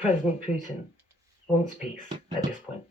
President Putin wants peace at this point?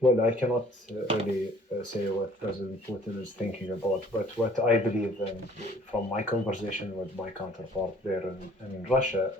Well, I cannot really say what President Putin is thinking about, but what I believe, and from my conversation with my counterpart there in Russia,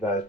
that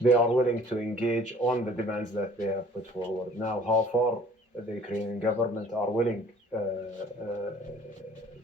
they are willing to engage on the demands that they have put forward. Now, how far the Ukrainian government are willing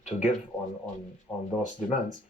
to give on those demands,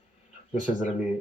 this is really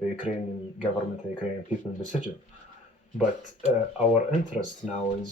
the Ukrainian government and Ukrainian people's decision. But our interest now is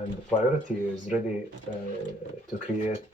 and the priority is really to create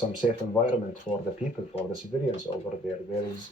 some safe environment for the people, for the civilians over there. There is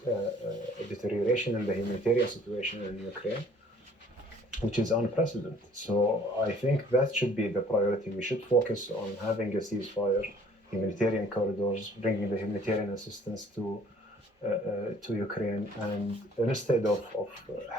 a deterioration in the humanitarian situation in Ukraine, which is unprecedented. So I think that should be the priority. We should focus on having a ceasefire, humanitarian corridors, bringing the humanitarian assistance to Ukraine, and instead of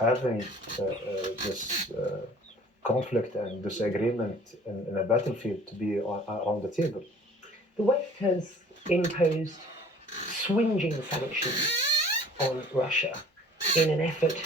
having this conflict and disagreement in a battlefield, to be around the table. The West has imposed swinging sanctions on Russia in an effort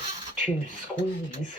to squeeze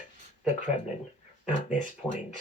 the Kremlin at this point.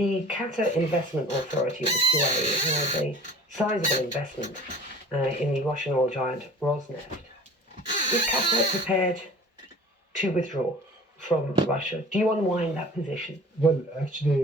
The Qatar Investment Authority, or the QA, has a sizable investment in the Russian oil giant Rosneft. Is Qatar prepared to withdraw from Russia? Do you unwind that position? Well, actually,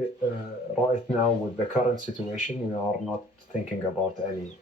right now with the current situation, we are not thinking about any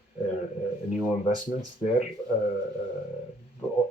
new investments there.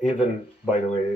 Even, by the way,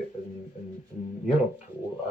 in Europe,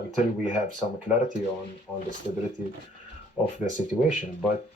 until we have some clarity on the stability of the situation. But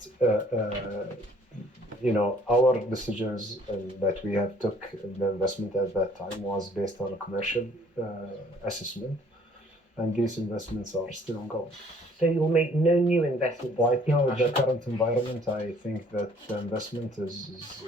our decisions that we have took the investment at that time was based on a commercial assessment, and these investments are still ongoing. So you'll make no new investments? Right now, in the current environment, I think that the investment is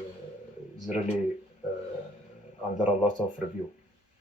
really under a lot of review.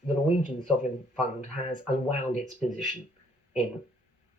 The Norwegian Sovereign Fund has unwound its position in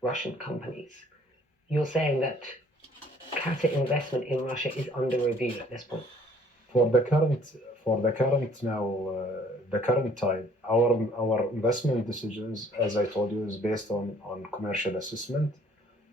Russian companies. You're saying that Qatar investment in Russia is under review at this point? For the current time, our investment decisions, as I told you, is based on commercial assessment.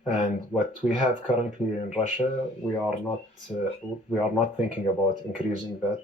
And what we have currently in Russia, we are not thinking about increasing that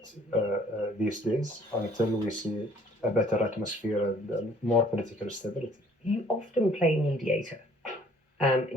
these days until we see a better atmosphere and more political stability. You often play mediator.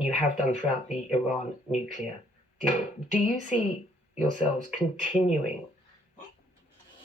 You have done throughout the Iran nuclear deal. Do you see yourselves continuing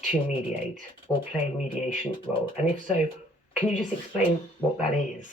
to mediate or play a mediation role? And if so, can you just explain what that is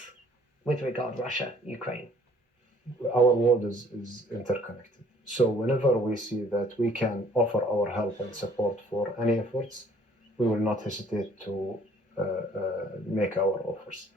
with regard to Russia, Ukraine? Our world is interconnected. So whenever we see that we can offer our help and support for any efforts, we will not hesitate to make our offers.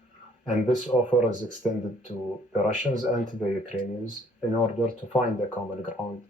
And this offer is extended to the Russians and to the Ukrainians in order to find a common ground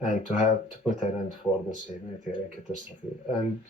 and to put an end for this humanitarian catastrophe. And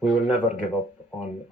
we will never give up on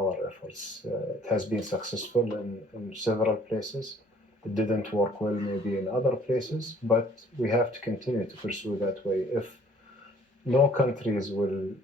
our efforts. It has been successful in several places. It didn't work well maybe in other places, but we have to continue to pursue that way. If no countries will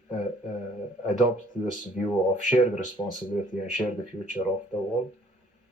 adopt this view of shared responsibility and share the future of the world,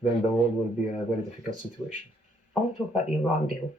then the world will be in a very difficult situation. I want to talk about the Iran deal.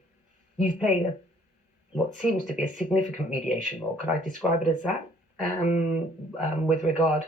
You've played what seems to be a significant mediation role. Could I describe it as that with regard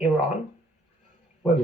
Iran? Well,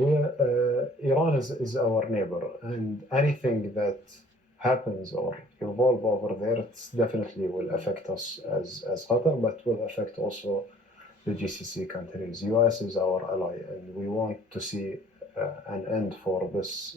Iran is our neighbor, and anything that happens or evolve over there, it definitely will affect us as Qatar, but will affect also the GCC countries. US is our ally, and we want to see an end for this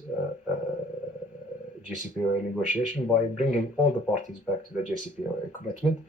JCPOA negotiation by bringing all the parties back to the JCPOA commitment,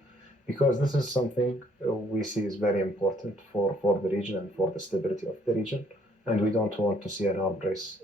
because this is something we see is very important for the region and for the stability of the region, and we don't want to see an arms race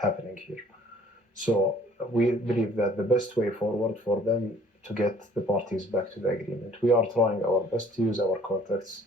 happening here. So we believe that the best way forward for them to get the parties back to the agreement. We are trying our best to use our contacts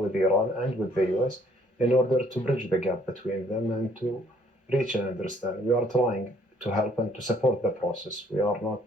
with Iran and with the US in order to bridge the gap between them and to reach an understanding. We are trying to help and to support the process. We are not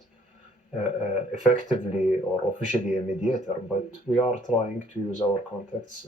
effectively or officially a mediator, but we are trying to use our contacts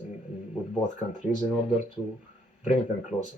with both countries in order to bring them closer.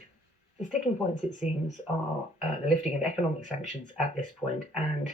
The sticking points, it seems, are the lifting of economic sanctions at this point and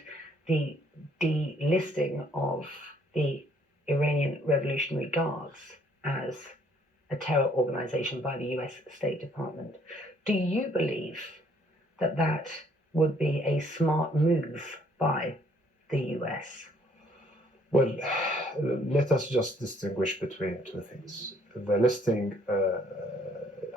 the delisting of the Iranian Revolutionary Guards as a terror organization by the US State Department. Do you believe that that would be a smart move by the US? Well, let us just distinguish between two things. The listing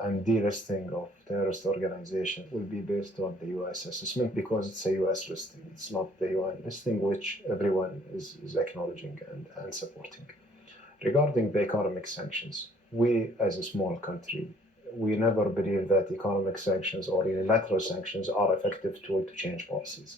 and delisting of terrorist organization will be based on the US assessment because it's a US listing. It's not the UN listing, which everyone is acknowledging and supporting. Regarding the economic sanctions, we as a small country, we never believe that economic sanctions or unilateral sanctions are effective tool to change policies.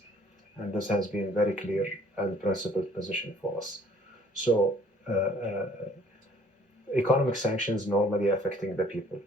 And this has been very clear and principled position for us. So economic sanctions normally affecting the people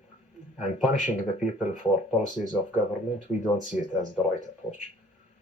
and punishing the people for policies of government, we don't see it as the right approach.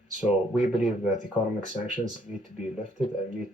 So we believe that economic sanctions need to be lifted and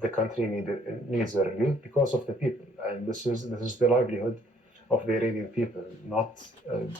the country needs a relief because of the people. And this is the livelihood of the Iranian people,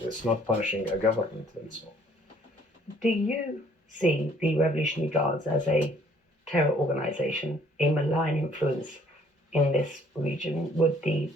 it's not punishing a government and so on. Do you see the Revolutionary Guards as a terror organization, a malign influence in this region? Would the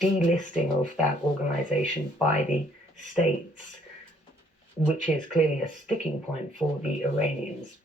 delisting of that organization by the states, which is clearly a sticking point for the Iranians,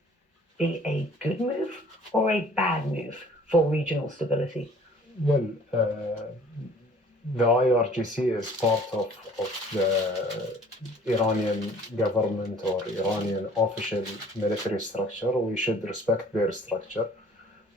be a good move or a bad move for regional stability? Well, the IRGC is part of the Iranian government or Iranian official military structure. We should respect their structure.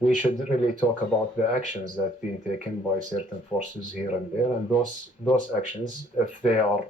We should really talk about the actions that are being taken by certain forces here and there. And those actions, if they are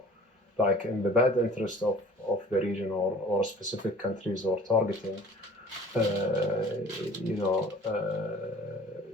like in the bad interest of the region or specific countries or targeting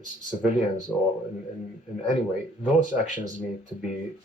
civilians or in any way, those actions need to be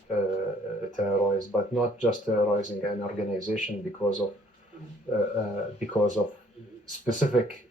terrorized, but not just terrorizing an organization because of specific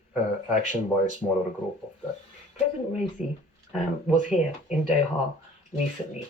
action by a smaller group of that. President Raisi was here in Doha recently.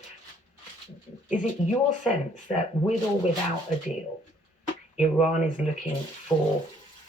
Is it your sense that with or without a deal, Iran is looking for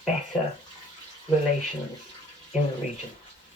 better relations in the region?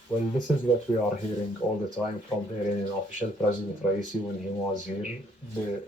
Well, this is what we are hearing all the time from the Iranian official. President Raisi, when he was here,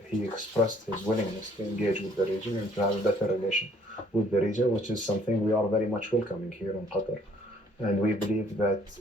he expressed his willingness to engage with the region and to have a better relation with the region, which is something we are very much welcoming here in Qatar. And we believe that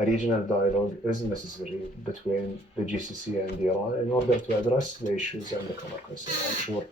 a regional dialogue is necessary between the GCC and Iran in order to address the issues and the common concerns. I'm sure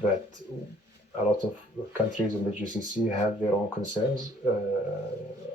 that a lot of countries in the GCC have their own concerns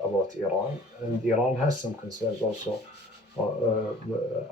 about Iran, and Iran has some concerns also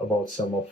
about some of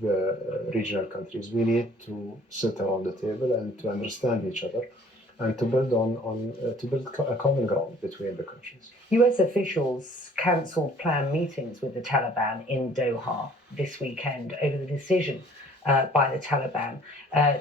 the regional countries. We need to sit around the table and to understand each other and to build a common ground between the countries. US officials cancelled planned meetings with the Taliban in Doha this weekend over the decision by the Taliban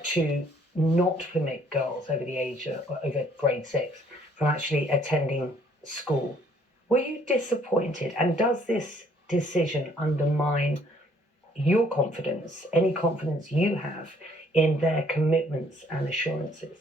to not permit girls over the age of over grade 6 from actually attending school. Were you disappointed? And does this decision undermine your confidence, any confidence you have in their commitments and assurances?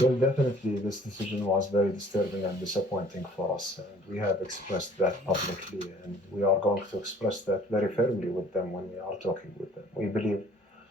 Well, definitely this decision was very disturbing and disappointing for us, and we have expressed that publicly, and we are going to express that very firmly with them when we are talking with them. We believe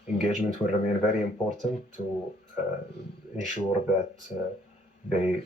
engagement will remain very important to ensure that they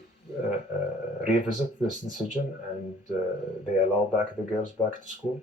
revisit this decision and they allow the girls back to school.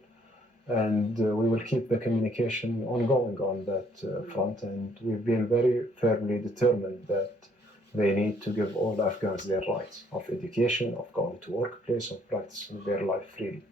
And we will keep the communication ongoing on that front. And we've been very firmly determined that they need to give all Afghans their rights of education, of going to workplace, of practicing their life freely.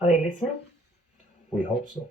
Are they listening? We hope so.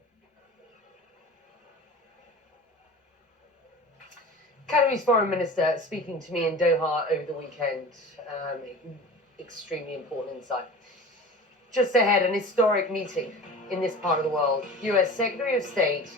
Qatari's foreign minister speaking to me in Doha over the weekend. Extremely important insight. Just ahead, an historic meeting in this part of the world. US Secretary of State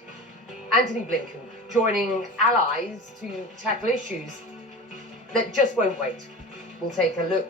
Antony Blinken joining allies to tackle issues that just won't wait. We'll take a look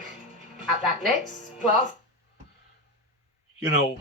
at that next. Plus, I'm going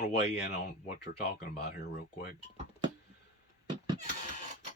to weigh in on what they're talking about here real quick.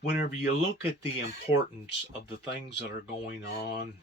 whenever you look at the importance of the things that are going on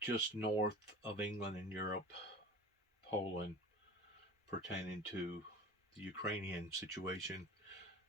just north of England and Europe, Poland, pertaining to the Ukrainian situation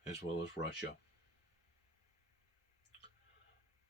as well as Russia,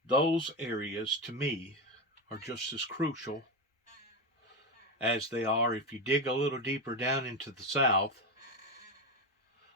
those areas to me are just as crucial as they are if you dig a little deeper down into the south,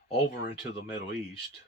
over into the Middle East,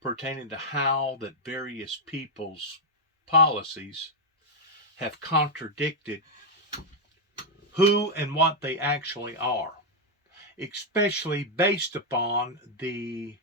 pertaining to how that various people's policies have contradicted who and what they actually are, especially based upon the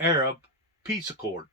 Arab peace accord.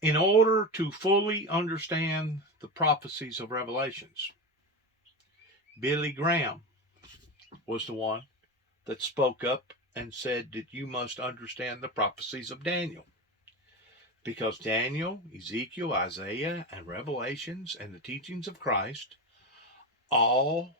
In order to fully understand the prophecies of Revelations, Billy Graham was the one that spoke up and said that you must understand the prophecies of Daniel. Because Daniel, Ezekiel, Isaiah, and Revelations and the teachings of Christ all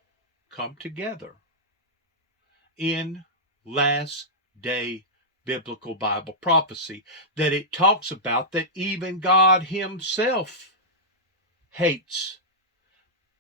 come together in last day biblical Bible prophecy that it talks about, that even God himself hates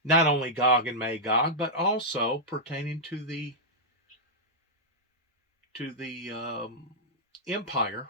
not only Gog and Magog, but also pertaining to the empire,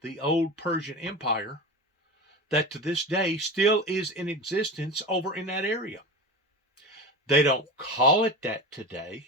the old Persian Empire, that to this day still is in existence over in that area. They don't call it that today,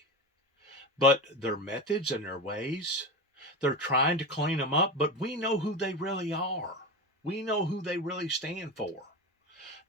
but their methods and their ways, they're trying to clean them up, but we know who they really are. We know who they really stand for.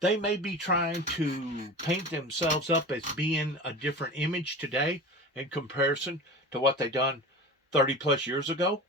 They may be trying to paint themselves up as being a different image today in comparison to what they done 30 plus years ago,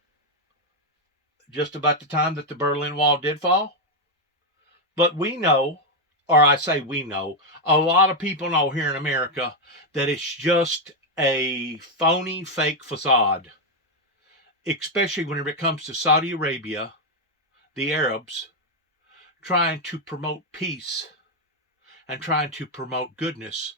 just about the time that the Berlin Wall did fall. But we know, or I say we know, a lot of people know here in America that it's just a phony, fake facade, especially when it comes to Saudi Arabia, the Arabs, trying to promote peace and trying to promote goodness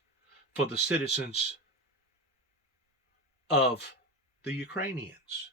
for the citizens of the Ukrainians.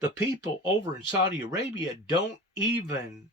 The people over in Saudi Arabia don't even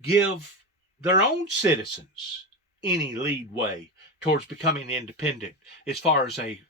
give their own citizens any leadway towards becoming independent as far as a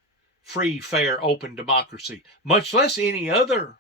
free, fair, open democracy, much less any other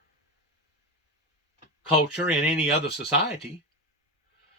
culture in any other society.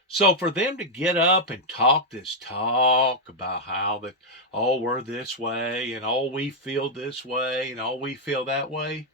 So for them to get up and talk this talk about how that, oh, we're this way, and oh, we feel this way, and oh, we feel that way,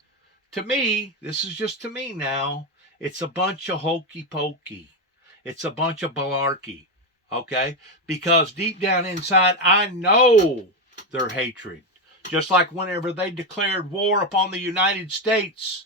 to me, this is just to me now, it's a bunch of hokey pokey. It's a bunch of malarkey, okay? Because deep down inside, I know their hatred. Just like whenever they declared war upon the United States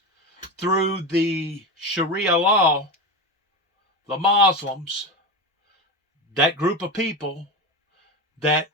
through the Sharia law, the Muslims, that group of people, that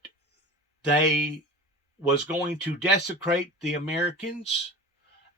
they was going to desecrate the Americans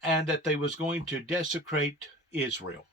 and that they was going to desecrate Israel.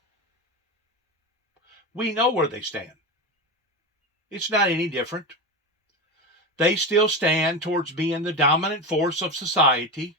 We know where they stand. It's not any different. They still stand towards being the dominant force of society,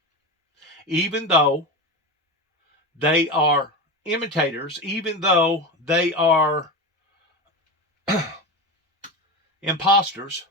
even though they are imitators, even though they are imposters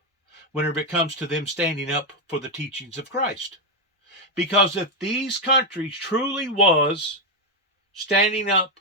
whenever it comes to them standing up for the teachings of Christ. Because if these countries truly was standing up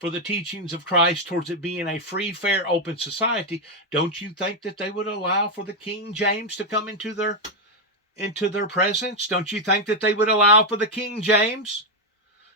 for the teachings of Christ towards it being a free, fair, open society, don't you think that they would allow for the King James to come into their presence? Don't you think that they would allow for the King James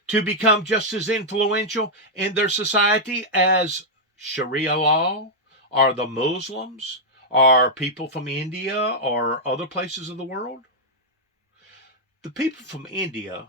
to become just as influential in their society as Sharia law, or the Muslims, or people from India, or other places of the world? The people from India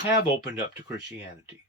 have opened up to Christianity.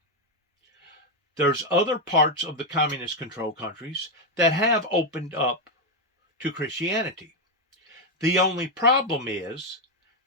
There's other parts of the communist controlled countries that have opened up to Christianity. The only problem is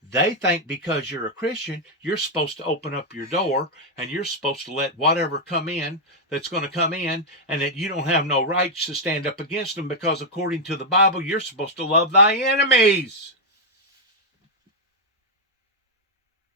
they think because you're a Christian, you're supposed to open up your door and you're supposed to let whatever come in that's going to come in, and that you don't have no rights to stand up against them because according to the Bible, you're supposed to love thy enemies.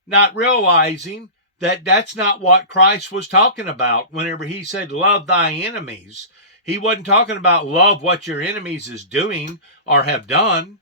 not realizing that that's not what Christ was talking about whenever he said, love thy enemies. He wasn't talking about love what your enemies is doing or have done,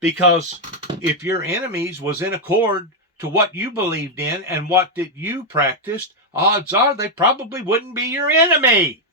because if your enemies was in accord to what you believed in and what that you practiced, odds are they probably wouldn't be your enemy.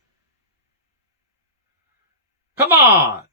Come on.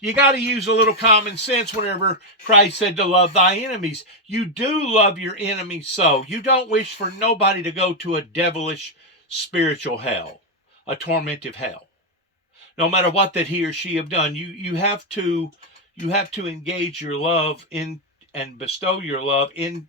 You got to use a little common sense whenever Christ said to love thy enemies. You do love your enemies so. You don't wish for nobody to go to a devilish spiritual hell, a tormentive hell. No matter what that he or she have done, you have to engage your love in and bestow your love into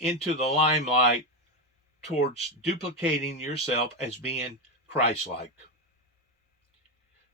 the limelight towards duplicating yourself as being Christ-like.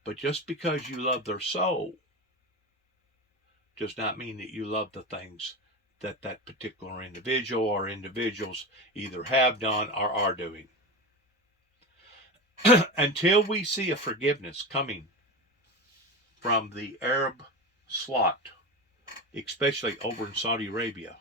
But just because you love their soul does not mean that you love the things that that particular individual or individuals either have done or are doing. Until we see a forgiveness coming from the Arab slot, especially over in Saudi Arabia,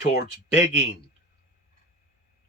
towards begging,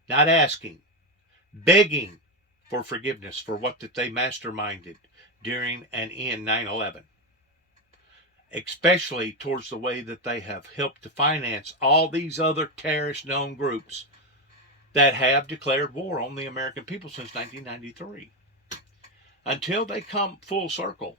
not asking, begging for forgiveness for what that they masterminded during and in 9/11, especially towards the way that they have helped to finance all these other terrorist known groups that have declared war on the American people since 1993. Until they come full circle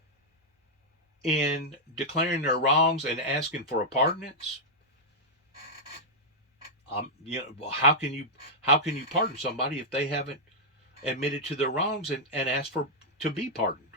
in declaring their wrongs and asking for a pardonance, how can you pardon somebody if they haven't admitted to their wrongs and asked for to be pardoned?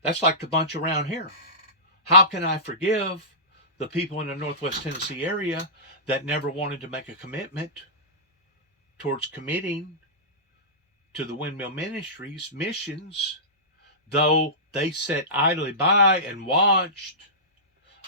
That's like the bunch around here. How can I forgive the people in the Northwest Tennessee area that never wanted to make a commitment towards committing to the Windmill Ministries missions, though they sat idly by and watched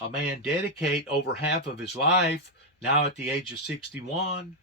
a man dedicate over half of his life, now at the age of 61,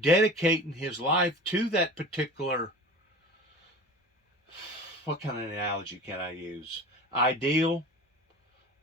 dedicating his life to that particular, what kind of analogy can I use? Ideal,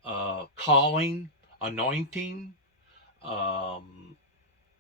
calling, anointing,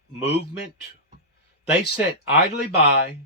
movement. They sat idly by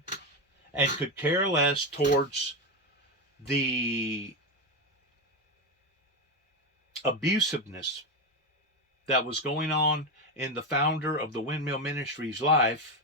and could care less towards the abusiveness that was going on in the founder of the Windmill Ministries' life.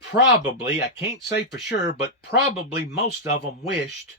Probably, I can't say for sure, but probably most of them wished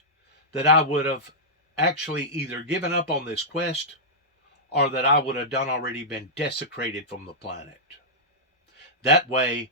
that I would have actually either given up on this quest or that I would have already been desecrated from the planet. That way,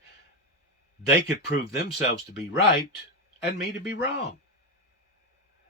they could prove themselves to be right and me to be wrong.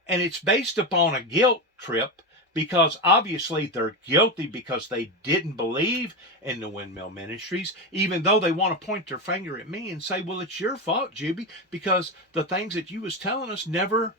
And it's based upon a guilt trip, because obviously they're guilty because they didn't believe in the Windmill Ministries, even though they want to point their finger at me and say, well, it's your fault, Juby, because the things that you was telling us never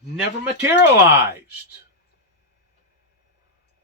materialized.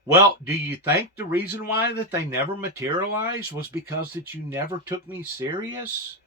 Well, do you think the reason why that they never materialized was because that you never took me serious?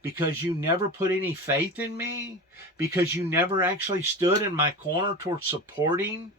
Because you never put any faith in me? Because you never actually stood in my corner towards supporting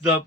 the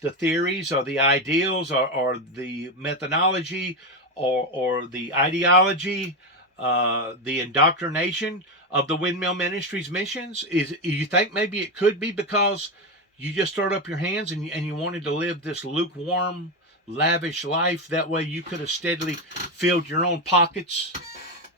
theories or the ideals or the methodology or the ideology, the indoctrination of the Windmill Ministries missions? You think maybe it could be because you just throwed up your hands and you wanted to live this lukewarm, lavish life? That way you could have steadily filled your own pockets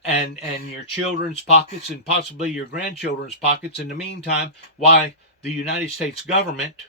and your children's pockets and possibly your grandchildren's pockets in the meantime, why the United States government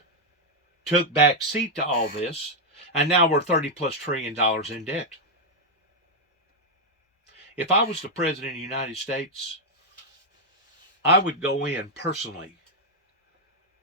took back seat to all this, and now we're $30+ trillion in debt. If I was the President of the United States, I would go in personally,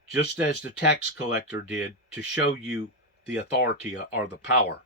just as the tax collector did, to show you the authority or the power.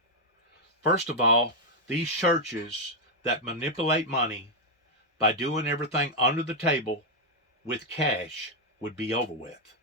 First of all, these churches that manipulate money by doing everything under the table with cash would be over with.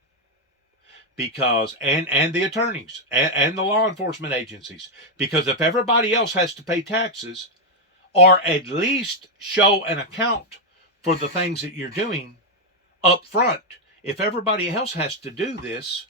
Because, and the attorneys and the law enforcement agencies, because if everybody else has to pay taxes or at least show an account for the things that you're doing up front, If everybody else has to do this,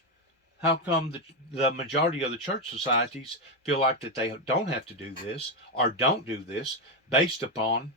how come the majority of the church societies feel like that they don't have to do this or don't do this based upon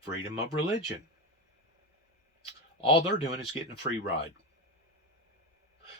freedom of religion? All they're doing is getting a free ride.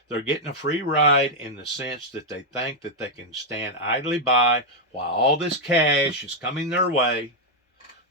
They're getting a free ride in the sense that they think that they can stand idly by while all this cash is coming their way,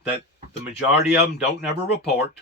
that the majority of them don't never report,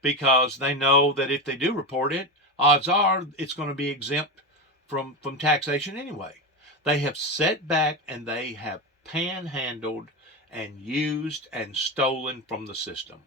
because they know that if they do report it, odds are it's going to be exempt from taxation anyway. They have set back and they have panhandled and used and stolen from the system.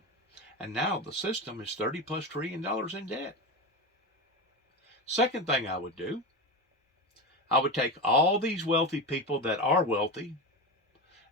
And now the system is $30+ trillion in debt. Second thing I would do, I would take all these wealthy people that are wealthy,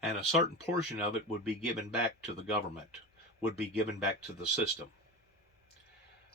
and a certain portion of it would be given back to the government, would be given back to the system.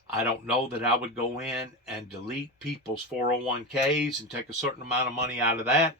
I don't know that I would go in and delete people's 401ks and take a certain amount of money out of that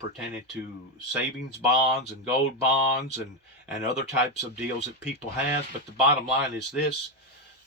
pertaining to savings bonds and gold bonds and other types of deals that people have. But the bottom line is this: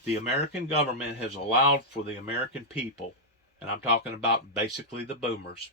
the American government has allowed for the American people, and I'm talking about basically the boomers,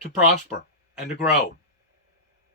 to prosper and to grow.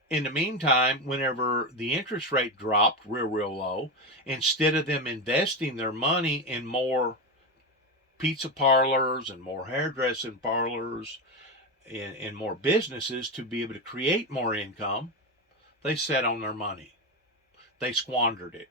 In the meantime, whenever the interest rate dropped real low, instead of them investing their money in more pizza parlors and more hairdressing parlors and more businesses to be able to create more income, they sat on their money. They squandered it.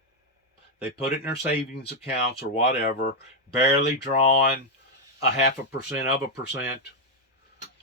They put it in their savings accounts or whatever, barely drawing 0.5%,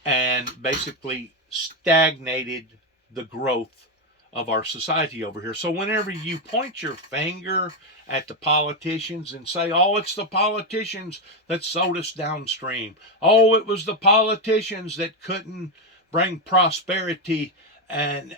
and basically stagnated the growth of our society over here. So whenever you point your finger at the politicians and say, oh, it's the politicians that sold us downstream. Oh, it was the politicians that couldn't bring prosperity and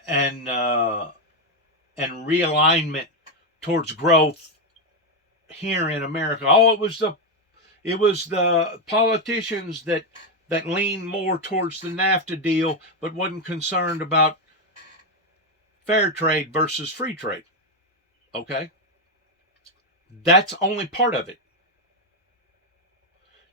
realignment towards growth here in America. Oh, it was the politicians that leaned more towards the NAFTA deal but wasn't concerned about fair trade versus free trade. Okay? That's only part of it.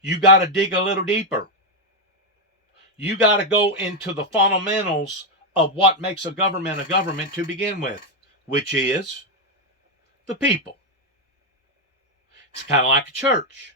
You got to dig a little deeper. You got to go into the fundamentals of what makes a government to begin with, which is the people. It's kind of like a church.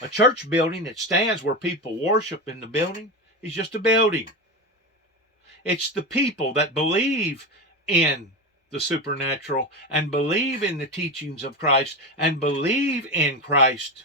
A church building that stands where people worship in the building is just a building. It's the people that believe in the supernatural and believe in the teachings of Christ and believe in Christ,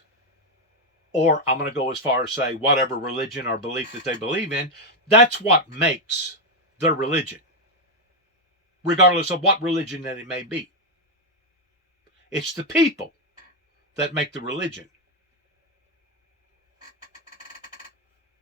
or I'm going to go as far as say whatever religion or belief that they believe in. That's what makes their religion, regardless of what religion that it may be. It's the people that make the religion.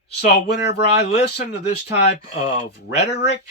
So whenever I listen to this type of rhetoric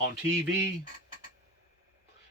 on TV,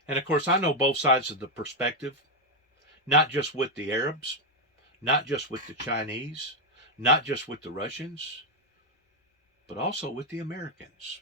and of course I know both sides of the perspective, not just with the Arabs, not just with the Chinese, not just with the Russians, but also with the Americans.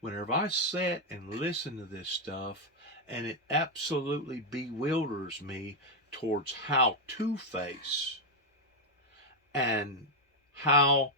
Whenever I sit and listen to this stuff, and it absolutely bewilders me towards how two-face and how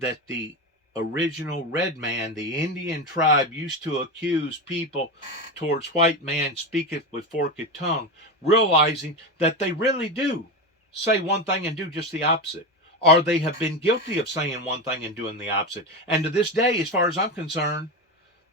that the original red man, the Indian tribe, used to accuse people towards white man speaketh with forked tongue, realizing that they really do say one thing and do just the opposite, or they have been guilty of saying one thing and doing the opposite. And to this day, as far as I'm concerned,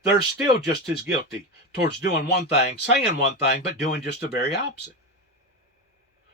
they're still just as guilty towards doing one thing, saying one thing, but doing just the very opposite.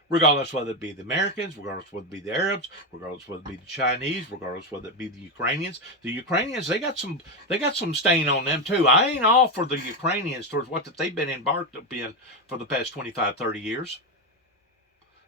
Regardless whether it be the Americans, regardless whether it be the Arabs, regardless whether it be the Chinese, regardless whether it be the Ukrainians. The Ukrainians, they got some stain on them too. I ain't all for the Ukrainians towards what that they've been embarked upon for the past 25, 30 years.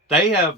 They have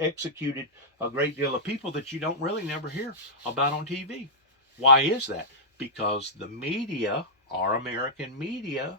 executed a great deal of people that you don't really never hear about on TV. Why is that? Because the media, our American media,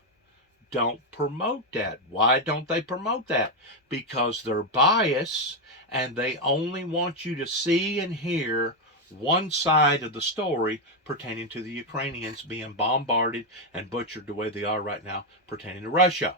don't promote that. Why don't they promote that? Because they're biased and they only want you to see and hear one side of the story pertaining to the Ukrainians being bombarded and butchered the way they are right now pertaining to Russia.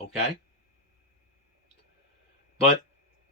Okay? But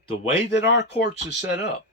the way that our courts is set up,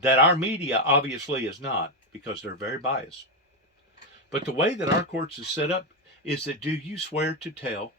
that our media obviously is not, because they're very biased, but the way that our courts is set up is that, do you swear to tell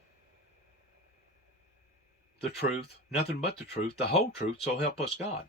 the truth, nothing but the truth, the whole truth, so help us God?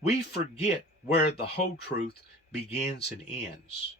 We forget where the whole truth begins and ends.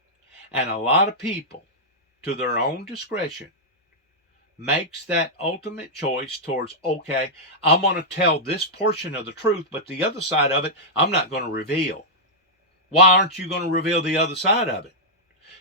And a lot of people, to their own discretion, makes that ultimate choice towards, okay, I'm going to tell this portion of the truth, but the other side of it, I'm not going to reveal. Why aren't you going to reveal the other side of it?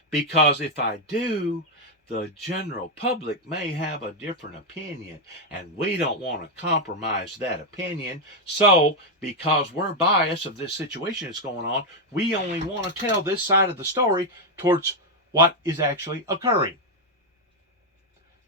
Because if I do, the general public may have a different opinion, and we don't want to compromise that opinion. So, because we're biased of this situation that's going on, we only want to tell this side of the story towards what is actually occurring.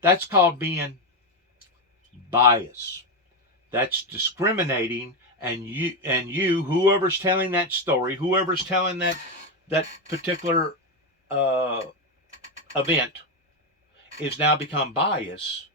That's called being biased. That's discriminating, and you, whoever's telling that story, whoever's telling that particular event, is now become biased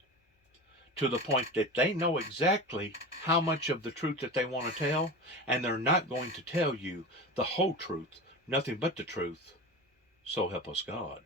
to the point that they know exactly how much of the truth that they want to tell, and they're not going to tell you the whole truth, nothing but the truth, so help us God.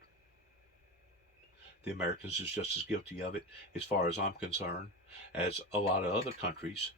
The Americans is just as guilty of it, as far as I'm concerned, as a lot of other countries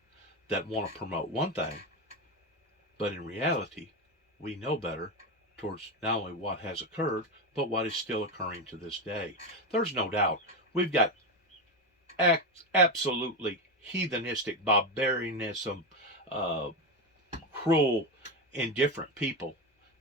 that want to promote one thing, but in reality, we know better towards not only what has occurred, but what is still occurring to this day. There's no doubt we've got absolutely heathenistic, barbarianism, cruel, indifferent people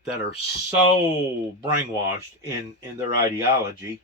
that are so brainwashed in their ideology.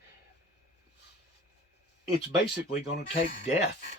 It's basically going to take death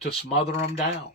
to smother them down,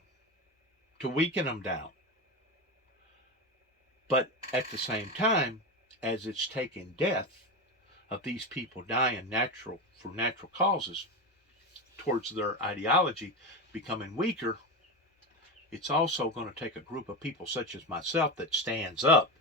to weaken them down. But at the same time, as it's taking death of these people dying for natural causes towards their ideology becoming weaker, it's also going to take a group of people such as myself that stands up,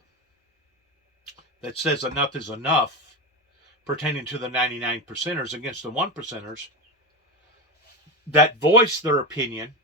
that says enough is enough pertaining to the 99%ers against the 1%ers, that voice their opinion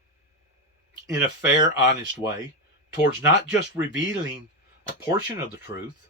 in a fair, honest way towards not just revealing a portion of the truth,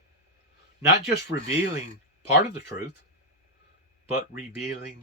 not just revealing part of the truth, but revealing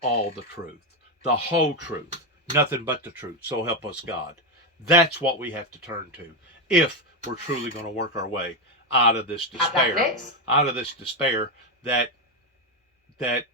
all the truth, the whole truth, nothing but the truth, so help us God. That's what we have to turn to if we're truly going to work our way out of this despair, that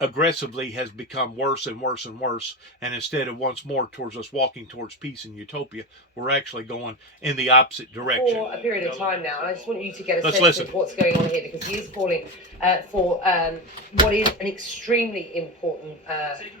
aggressively has become worse and worse and worse, and instead of once more towards us walking towards peace and utopia, we're actually going in the opposite direction. For a period of time now, and I just want you to get a Let's sense listen. of what's going on here, because he is calling for what is an extremely important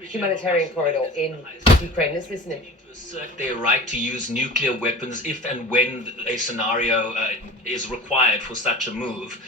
humanitarian corridor in Ukraine. Let's listen in. To assert their right to use nuclear weapons if and when a scenario is required for such a move.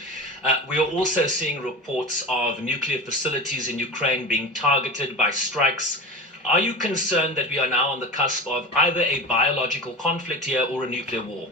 We are also seeing reports of nuclear facilities in Ukraine being targeted by strikes. Are you concerned that we are now on the cusp of either a biological conflict here or a nuclear war?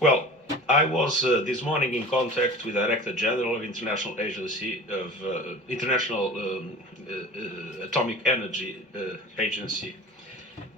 Well, I was this morning in contact with the Director General of International Agency of International Atomic Energy Agency.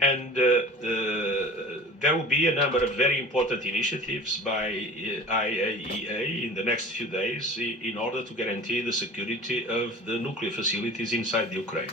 And there will be a number of very important initiatives by IAEA in the next few days in order to guarantee the security of the nuclear facilities inside the Ukraine.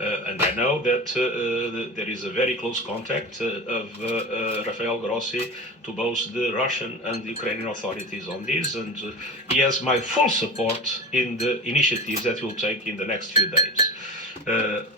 And I know that there is a very close contact of Rafael Grossi to both the Russian and the Ukrainian authorities on this, and he has my full support in the initiatives that will take in the next few days.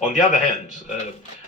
On the other hand,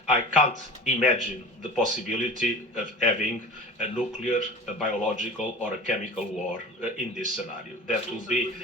I can't imagine the possibility of having a nuclear, a biological, or a chemical war in this scenario. That would be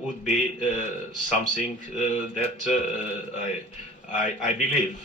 would be something that I believe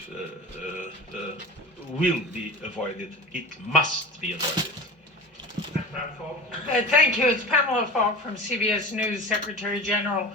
will be avoided. It must be avoided. Thank you. It's Pamela Falk from CBS News, Secretary General.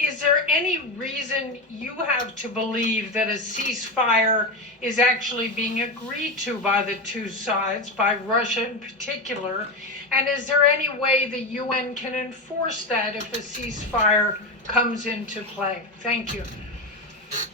is there any reason you have to believe that a ceasefire is actually being agreed to by the two sides, by Russia in particular? And is there any way the UN can enforce that if a ceasefire comes into play? Thank you.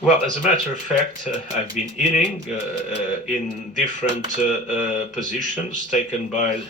Well, as a matter of fact, I've been hearing in different positions taken by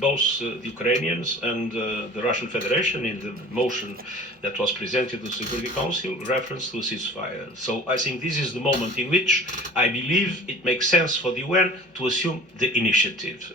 both the Ukrainians and the Russian Federation in the motion that was presented to the Security Council, reference to a ceasefire. So I think this is the moment in which I believe it makes sense for the UN to assume the initiative.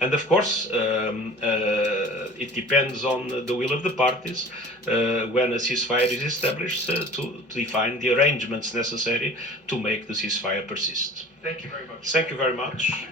And of course, it depends on the will of the parties when a ceasefire is established to define the arrangements necessary to make the ceasefire persist. Thank you very much. Thank you very much.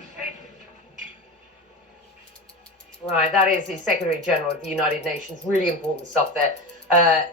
Right, that is the Secretary General of the United Nations. Really important stuff there.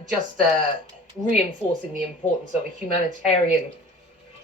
Just reinforcing the importance of a humanitarian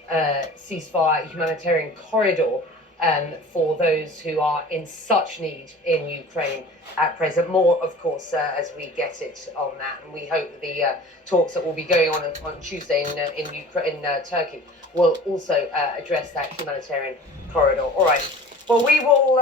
ceasefire, humanitarian corridor for those who are in such need in Ukraine at present. More, of course, as we get it on that. And we hope that the talks that will be going on Tuesday in Turkey will also address that humanitarian corridor. All right. Well, we will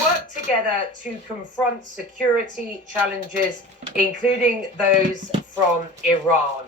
work together to confront security challenges, including those from Iran.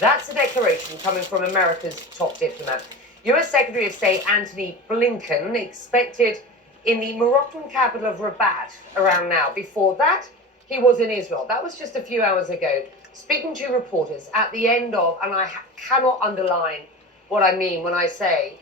That's a declaration coming from America's top diplomat. US Secretary of State Antony Blinken expected in the Moroccan capital of Rabat around now. Before that, he was in Israel. That was just a few hours ago, speaking to reporters at the end of, and I cannot underline what I mean when I say,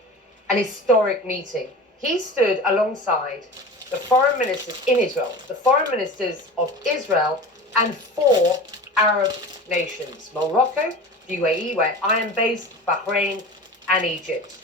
an historic meeting. He stood alongside the foreign ministers in Israel, the foreign ministers of Israel and 4 Arab nations, Morocco, the UAE, where I am based, Bahrain, and Egypt.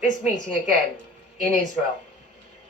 This meeting again in Israel.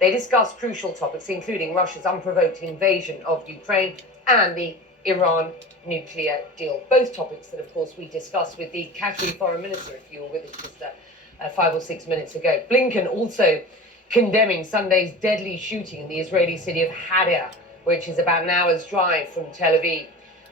They discussed crucial topics, including Russia's unprovoked invasion of Ukraine and the Iran nuclear deal. Both topics that, of course, we discussed with the Qatari foreign minister, if you were with us just 5 or 6 minutes ago. Blinken also condemning Sunday's deadly shooting in the Israeli city of Hadar, which is about an hour's drive from Tel Aviv.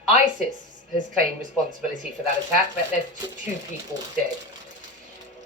ISIS has claimed responsibility for that attack, but left 2 people dead.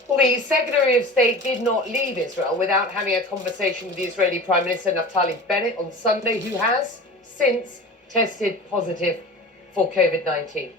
Well, the Secretary of State did not leave Israel without having a conversation with the Israeli Prime Minister Naftali Bennett on Sunday, who has since tested positive for COVID-19.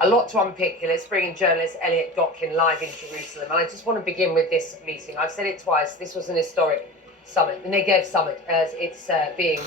A lot to unpick here. Let's bring in journalist Elliot Gotkin live in Jerusalem. And I just want to begin with this meeting. I've said it twice. This was an historic summit, the Negev summit, as it's being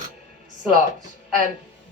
slugged.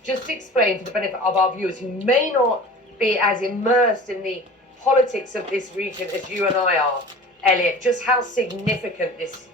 Just to explain for the benefit of our viewers who may not be as immersed in the politics of this region as you and I are, Elliot, just how significant this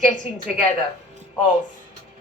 getting together of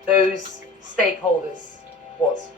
those stakeholders was.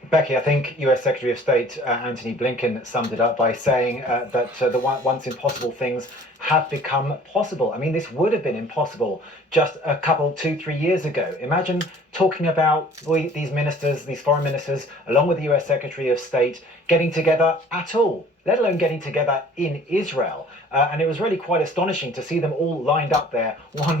Becky, I think US Secretary of State Antony Blinken summed it up by saying that the once impossible things have become possible. I mean, this would have been impossible just a couple, 2-3 years ago. Imagine talking about these ministers, these foreign ministers, along with the US Secretary of State, getting together at all, let alone getting together in Israel. And it was really quite astonishing to see them all lined up there, one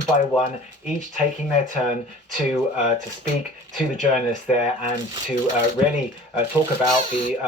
by one, each taking their turn to speak to the journalists there and to really talk about the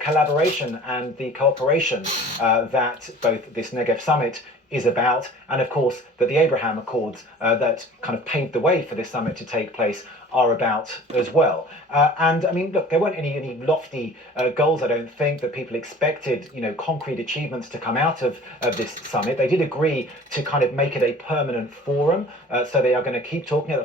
collaboration and the cooperation that both this Negev summit is about, and of course that the Abraham Accords that kind of paved the way for this summit to take place are about as well. And I mean, look, there weren't any lofty goals, I don't think, that people expected, concrete achievements to come out of this summit. They did agree to kind of make it a permanent forum. So they are going to keep talking at the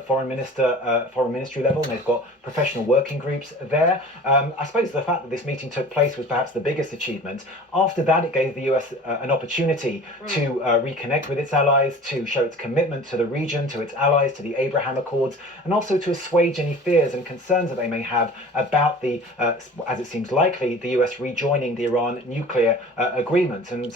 foreign ministry level, and they've got professional working groups there. I suppose the fact that this meeting took place was perhaps the biggest achievement. After that, it gave the US an opportunity to reconnect with its allies, to show its commitment to the region, to its allies, to the Abraham Accords, and also to assuage any fears and concerns that they may have about the, as it seems likely, the US rejoining the Iran nuclear agreement. And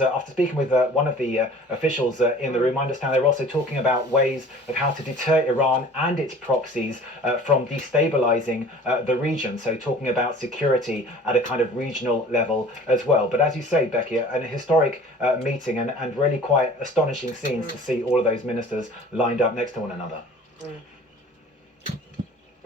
after speaking with one of the officials in the room, I understand they were also talking about ways of how to deter Iran and its proxies from destabilizing the region. So talking about security at a kind of regional level as well. But as you say, Becky, an historic meeting and really quite astonishing scenes to see all of those ministers lined up next to one another.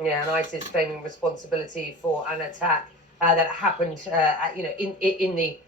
Yeah, and ISIS claiming responsibility for an attack that happened, in the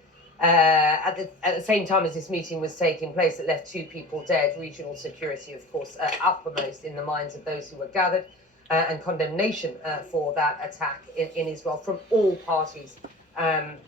at the same time as this meeting was taking place, that left 2 people dead. Regional security, of course, uppermost in the minds of those who were gathered, and condemnation for that attack in Israel from all parties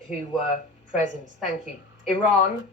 who were present. Thank you. Iran,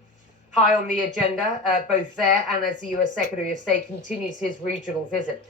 high on the agenda, both there and as the US Secretary of State continues his regional visit.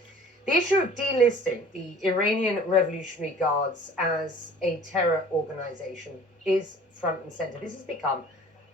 The issue of delisting the Iranian Revolutionary Guards as a terror organization is front and center. This has become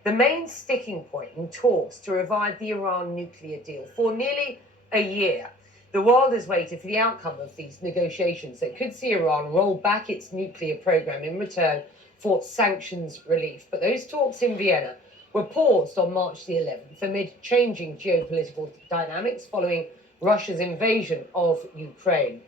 the main sticking point in talks to revive the Iran nuclear deal. For nearly a year, the world has waited for the outcome of these negotiations that could see Iran roll back its nuclear program in return for sanctions relief. But those talks in Vienna were paused on March the 11th amid changing geopolitical dynamics following Russia's invasion of Ukraine.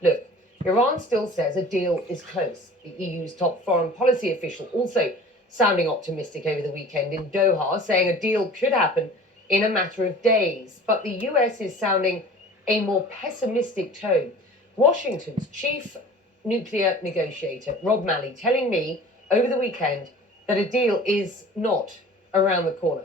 Look, Iran still says a deal is close. The EU's top foreign policy official also sounding optimistic over the weekend in Doha, saying a deal could happen in a matter of days. But the US is sounding a more pessimistic tone. Washington's chief nuclear negotiator, Rob Malley, telling me over the weekend that a deal is not around the corner.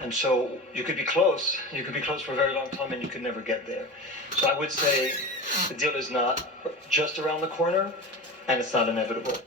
And so you could be close for a very long time and you could never get there. So I would say the deal is not just around the corner and it's not inevitable.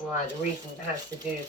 Right, the reason has to do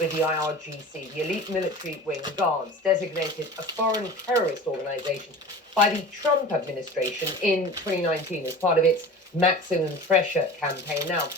with the IRGC, the elite military wing, the Guards, designated a foreign terrorist organization by the Trump administration in 2019 as part of its maximum pressure campaign. Now,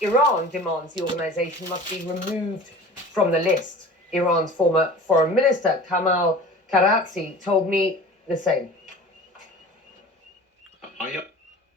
Iran demands the organization must be removed from the list. Iran's former foreign minister, Kamal Karachi, told me the same.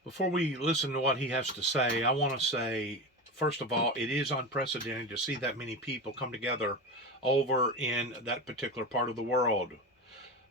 Before we listen to what he has to say, I want to say, first of all, it is unprecedented to see that many people come together over in that particular part of the world.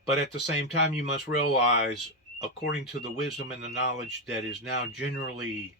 But at the same time, you must realize, according to the wisdom and the knowledge that is now generally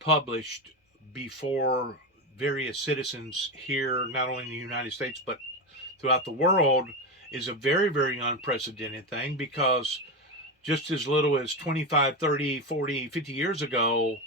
published before various citizens here, not only in the United States, but throughout the world, is a very, very unprecedented thing, because just as little as 25, 30, 40, 50 years ago,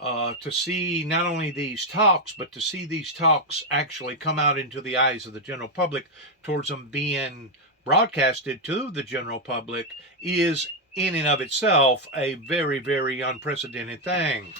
to see not only these talks, but to see these talks actually come out into the eyes of the general public towards them being broadcasted to the general public is in and of itself a very, very unprecedented thing.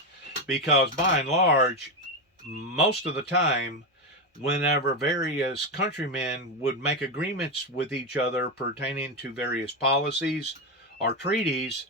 Because by and large, most of the time, whenever various countrymen would make agreements with each other pertaining to various policies or treaties,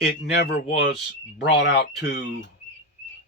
it never was brought out to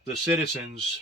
the citizens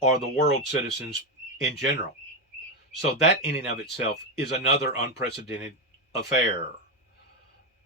or the world citizens in general. So that in and of itself is another unprecedented affair.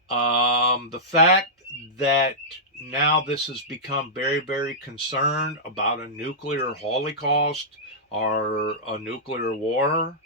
The fact that now this has become very, very concerned about a nuclear holocaust or a nuclear war,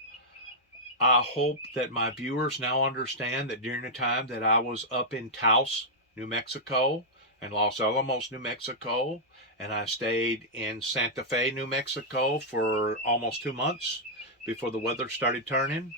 I hope that my viewers now understand that during the time that I was up in Taos, New Mexico, and Los Alamos, New Mexico, and I stayed in Santa Fe, New Mexico for almost 2 months before the weather started turning,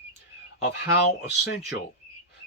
of how essential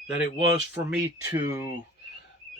that it was for me to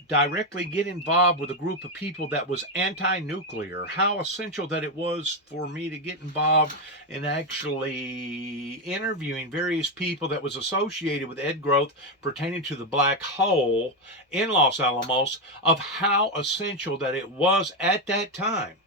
directly get involved with a group of people that was anti-nuclear, how essential that it was for me to get involved in actually interviewing various people that was associated with Ed Growth pertaining to the black hole in Los Alamos, of how essential that it was at that time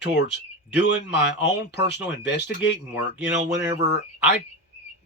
towards doing my own personal investigating work. You know, whenever I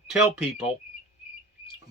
tell people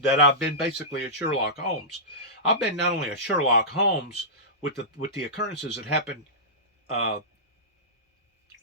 that I've been basically a Sherlock Holmes, I've been not only a Sherlock Holmes with the occurrences that happened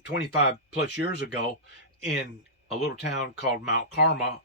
25 plus years ago in a little town called Mount Carmel,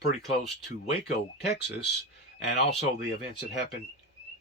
pretty close to Waco, Texas, and also the events that happened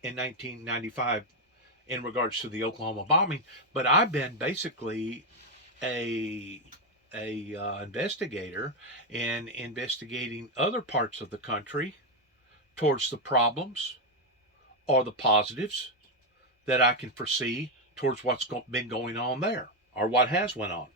in 1995 in regards to the Oklahoma bombing. But I've been basically a investigator in investigating other parts of the country towards the problems or the positives that I can foresee towards what's been going on there or what has went on.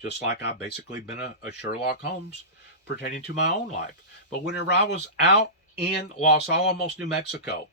Just like I've basically been a Sherlock Holmes pertaining to my own life. But whenever I was out in Los Alamos, New Mexico,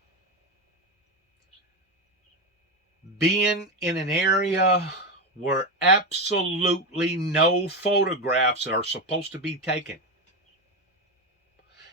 being in an area where absolutely no photographs are supposed to be taken,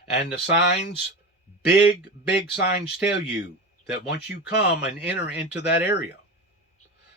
and the signs, big signs, tell you that once you come and enter into that area,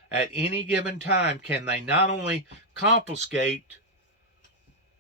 at any given time, can they not only confiscate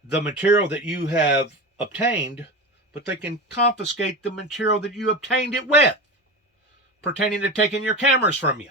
the material that you have obtained, but they can confiscate the material that you obtained it with, pertaining to taking your cameras from you.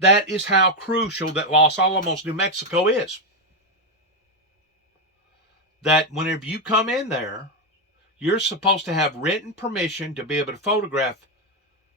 That is how crucial that Los Alamos, New Mexico is. That whenever you come in there, you're supposed to have written permission to be able to photograph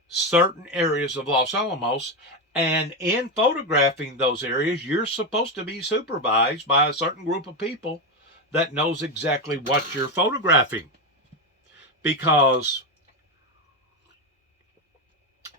certain areas of Los Alamos. And in photographing those areas, you're supposed to be supervised by a certain group of people that knows exactly what you're photographing, because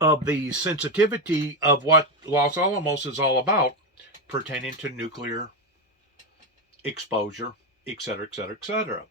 of the sensitivity of what Los Alamos is all about pertaining to nuclear exposure, etc., etc., etc.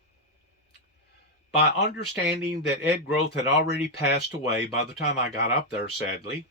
By understanding that Ed Groth had already passed away by the time I got up there, sadly,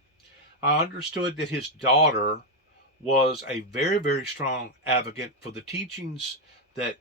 I understood that his daughter was a very, very strong advocate for the teachings that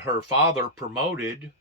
her father promoted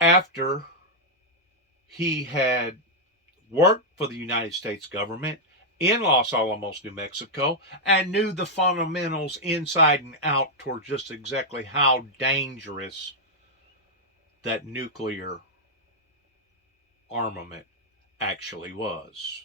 after he had worked for the United States government in Los Alamos, New Mexico, and knew the fundamentals inside and out toward just exactly how dangerous that nuclear armament actually was.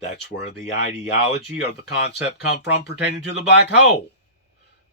That's where the ideology or the concept come from pertaining to the black hole.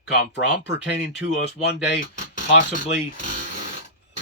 Come from pertaining to us one day possibly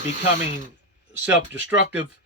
becoming self-destructive,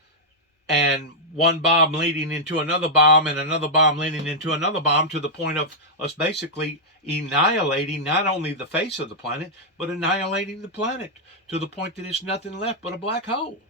and one bomb leading into another bomb and another bomb leading into another bomb, to the point of us basically annihilating not only the face of the planet, but annihilating the planet to the point that it's nothing left but a black hole.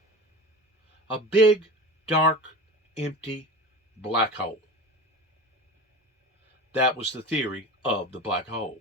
A big, dark, empty black hole. That was the theory of the black hole.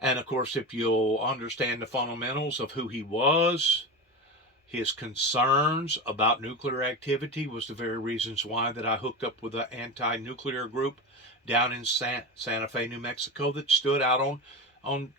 And of course, if you'll understand the fundamentals of who he was, his concerns about nuclear activity was the very reasons why that I hooked up with an anti-nuclear group down in Santa Fe, New Mexico, that stood out on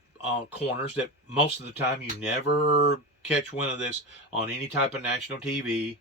corners that most of the time you never catch wind of this on any type of national TV.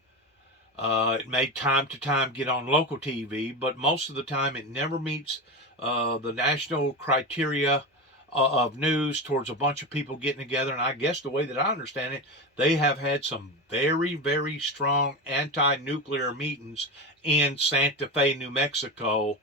It may time to time get on local TV, but most of the time it never meets the national criteria of news towards a bunch of people getting together. And I guess the way that I understand it, they have had some very, very strong anti-nuclear meetings in Santa Fe, New Mexico.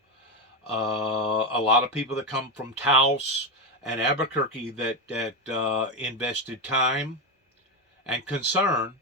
A lot of people that come from Taos and Albuquerque that invested time and concern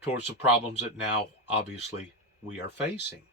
towards the problems that now obviously we are facing.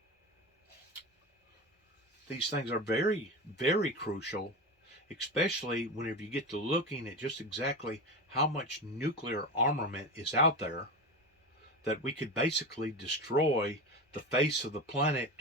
These things are very, very crucial, especially whenever you get to looking at just exactly how much nuclear armament is out there, that we could basically destroy the face of the planet.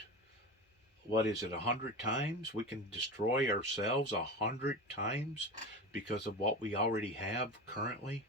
What is it, 100 times? We can destroy ourselves 100 times because of what we already have currently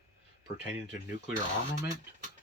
pertaining to nuclear armament,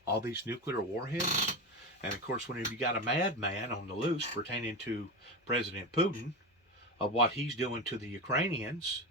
all these nuclear warheads. And of course, whenever you got a madman on the loose pertaining to President Putin, of what he's doing to the Ukrainians,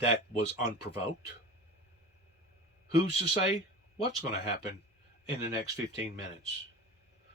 that was unprovoked. Who's to say what's going to happen in the next 15 minutes?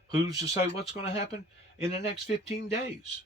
Who's to say what's going to happen in the next 15 days?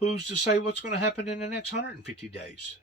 Who's to say what's going to happen in the next 150 days?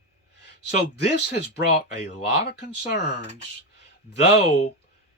So this has brought a lot of concerns, though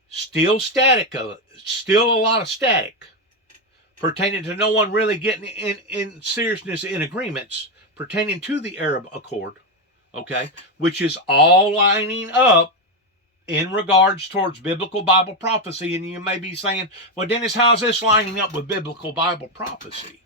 still still a lot of static, pertaining to no one really getting in seriousness in agreements pertaining to the Arab Accord, okay, which is all lining up in regards towards biblical Bible prophecy. And you may be saying, well, Dennis, how's this lining up with biblical Bible prophecy?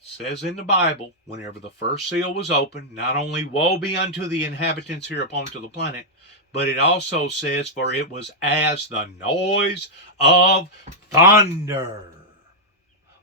It says in the Bible, whenever the first seal was opened, not only woe be unto the inhabitants hereupon to the planet, but it also says, for it was as the noise of thunder.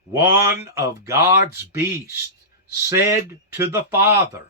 one of God's beasts said to the Father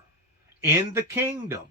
in the kingdom,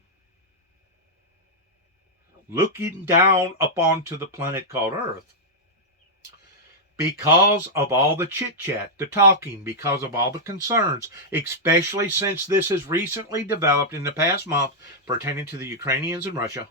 looking down upon to the planet called Earth, because of all the chit-chat, the talking, because of all the concerns, especially since this has recently developed in the past month pertaining to the Ukrainians and Russia,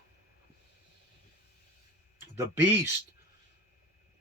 the beast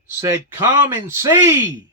said, "Come and see."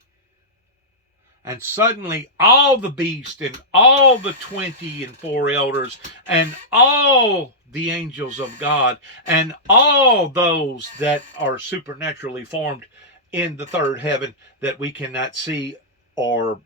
And suddenly all the beasts and all the 24 elders and all the angels of God and all those that are supernaturally formed in the third heaven that we cannot see or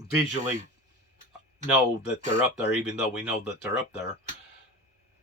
visually know that they're up there, even though we know that they're up there,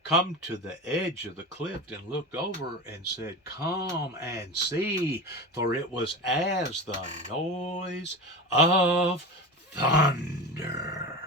come to the edge of the cliff and looked over and said, "Come and see, for it was as the noise of thunder."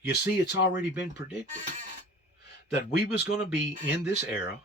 You see, it's already been predicted that we was going to be in this era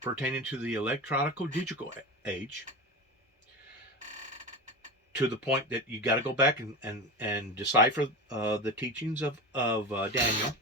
pertaining to the electronic digital age, to the point that you got to go back and decipher the teachings of Daniel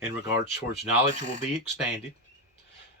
in regards towards knowledge will be expanded,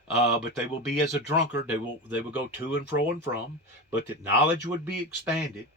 but they will be as a drunkard. They will go to and fro and from, but that knowledge would be expanded.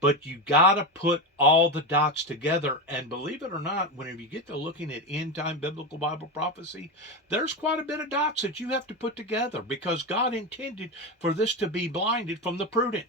But you got to put all the dots together, and believe it or not, whenever you get to looking at end-time biblical Bible prophecy, there's quite a bit of dots that you have to put together, because God intended for this to be blinded from the prudent.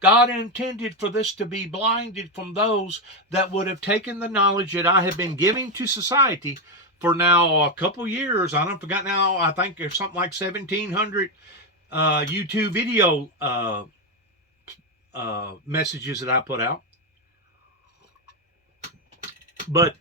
God intended for this to be blinded from those that would have taken the knowledge that I have been giving to society for now a couple years. I don't forget now, I think there's something like 1,700 YouTube video messages that I put out. But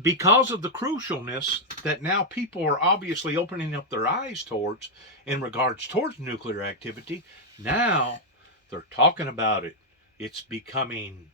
because of the crucialness that now people are obviously opening up their eyes towards in regards towards nuclear activity, now they're talking about it. It's becoming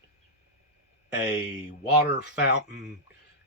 a water fountain,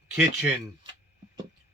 kitchen,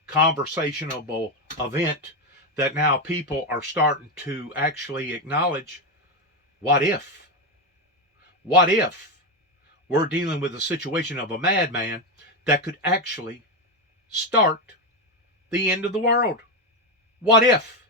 conversationable event that now people are starting to actually acknowledge, what if? What if we're dealing with a situation of a madman that could actually start the end of the world? What if?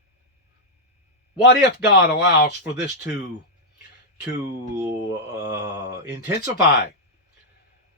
What if God allows for this to intensify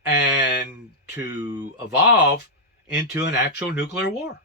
and to evolve into an actual nuclear war?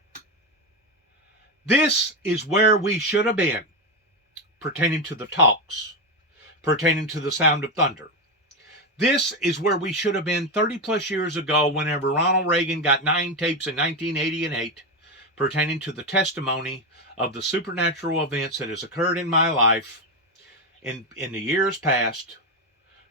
This is where we should have been pertaining to the talks, pertaining to the sound of thunder. This is where we should have been 30 plus years ago, whenever Ronald Reagan got 9 tapes in 1980 and 8 pertaining to the testimony of the supernatural events that has occurred in my life in the years past,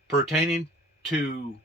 pertaining to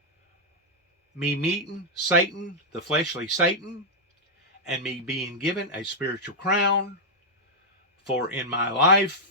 me meeting Satan, the fleshly Satan, and me being given a spiritual crown. For in my life,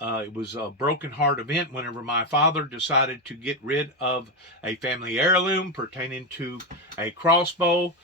it was a broken heart event whenever my father decided to get rid of a family heirloom pertaining to a crossbow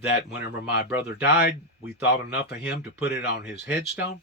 that whenever my brother died, we thought enough of him to put it on his headstone.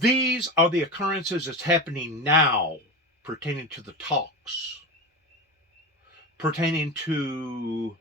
These are the occurrences that's happening now pertaining to the talks, pertaining to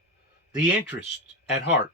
the interest at heart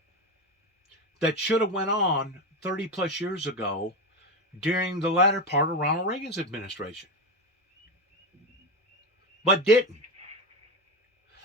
that should have went on 30 plus years ago during the latter part of Ronald Reagan's administration, but didn't.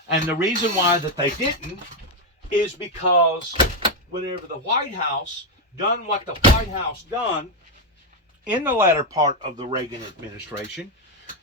And the reason why that they didn't is because whenever the White House done what the White House done in the latter part of the Reagan administration,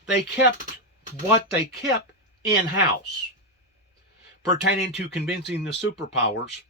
they kept what they kept in-house pertaining to convincing the superpowers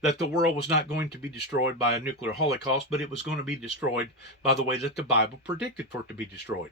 that the world was not going to be destroyed by a nuclear holocaust, but it was going to be destroyed by the way that the Bible predicted for it to be destroyed.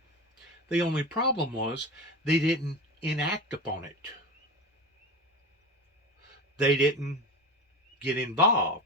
The only problem was they didn't enact upon it. They didn't get involved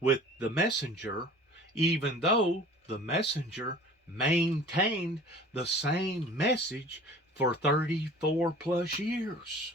with the messenger, even though the messenger maintained the same message for 34 plus years.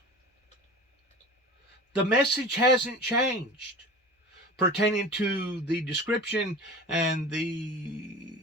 The message hasn't changed pertaining to the description and the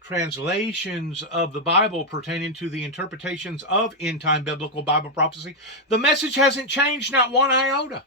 translations of the Bible pertaining to the interpretations of end-time biblical Bible prophecy, the message hasn't changed not one iota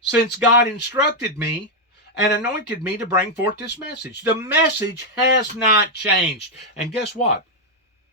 since God instructed me and anointed me to bring forth this message. The message has not changed. And guess what?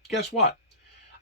Guess what?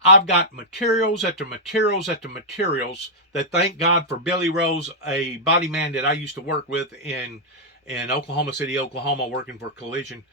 I've got materials after materials after materials that, thank God for Billy Rose, a body man that I used to work with in Oklahoma City, Oklahoma, working for Collision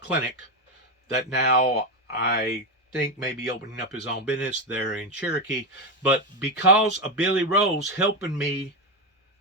Clinic, that now I think may be opening up his own business there in Cherokee. But because of Billy Rose helping me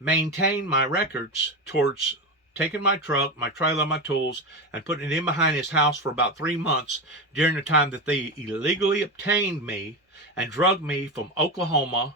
maintain my records towards taking my truck, my trailer, my tools, and putting it in behind his house for about 3 months during the time that they illegally obtained me and drugged me from Oklahoma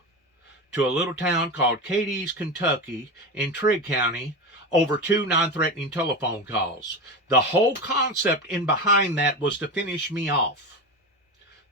to a little town called Cadiz, Kentucky in Trigg County over 2 non-threatening telephone calls. The whole concept in behind that was to finish me off.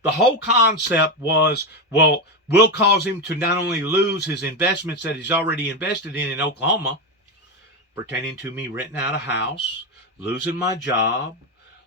The whole concept was, well, we'll cause him to not only lose his investments that he's already invested in Oklahoma, pertaining to me renting out a house, losing my job,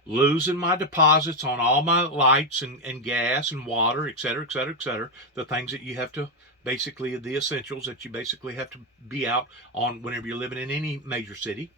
losing my deposits on all my lights and gas and water, etc., etc., etc., the things that you have to, basically the essentials that you basically have to be out on whenever you're living in any major city.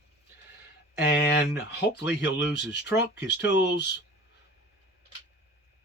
And hopefully he'll lose his truck, his tools,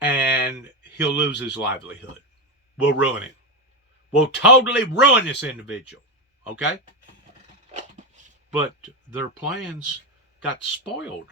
and he'll lose his livelihood. We'll ruin it. We'll totally ruin this individual. Okay? But their plans got spoiled.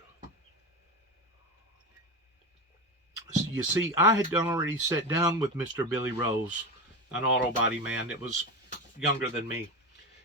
You see, I had already sat down with Mr. Billy Rose, an auto body man that was younger than me,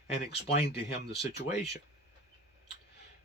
and explained to him the situation.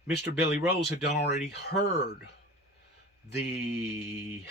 Mr. Billy Rose had already heard the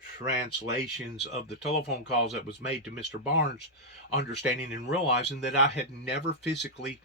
translations of the telephone calls that was made to Mr. Barnes, understanding and realizing that I had never physically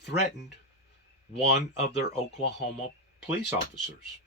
threatened one of their Oklahoma police officers,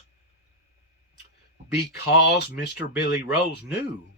because Mr. Billy Rose knew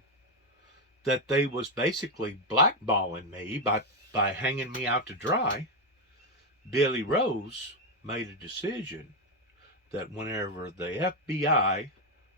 that they was basically blackballing me by hanging me out to dry. Billy Rose made a decision that whenever the FBI,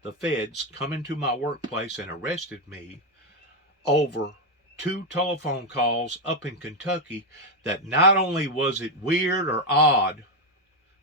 the feds, come into my workplace and arrested me over 2 telephone calls up in Kentucky, that not only was it weird or odd,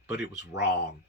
but it was wrong.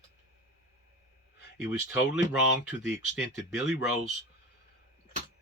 It was totally wrong to the extent that Billy Rose,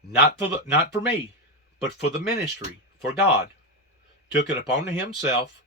not for me, but for the ministry, for God, took it upon himself,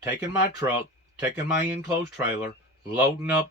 taking my truck, taking my enclosed trailer, loading up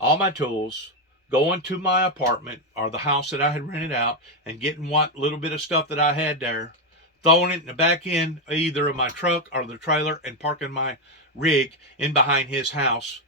all my tools, going to my apartment or the house that I had rented out, and getting what little bit of stuff that I had there, throwing it in the back end either of my truck or the trailer, and parking my rig in behind his house,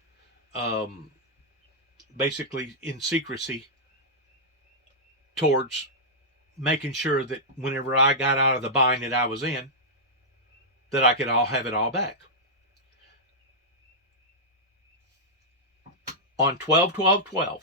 basically in secrecy, towards making sure that whenever I got out of the bind that I was in, that I could have it all back. On 12/12/12,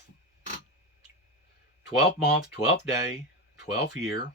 12th month, 12th day, 12th year,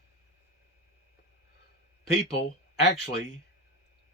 people actually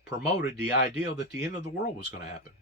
promoted the idea that the end of the world was going to happen.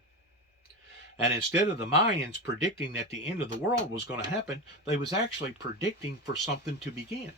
And instead of the Mayans predicting that the end of the world was going to happen, they was actually predicting for something to begin.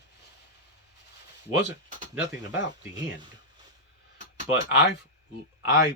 Wasn't nothing about the end. But I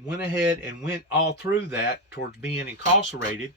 went ahead and went all through that towards being incarcerated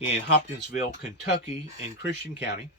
in Hopkinsville, Kentucky, in Christian County.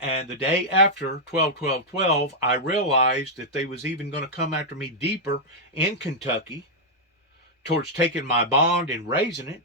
And the day after 12/12/12, I realized that they was even going to come after me deeper in Kentucky towards taking my bond and raising it.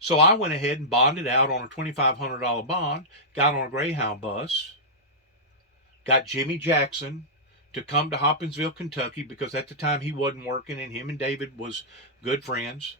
So I went ahead and bonded out on a $2,500 bond, got on a Greyhound bus, got Jimmy Jackson to come to Hopkinsville, Kentucky, because at the time he wasn't working and him and David was good friends,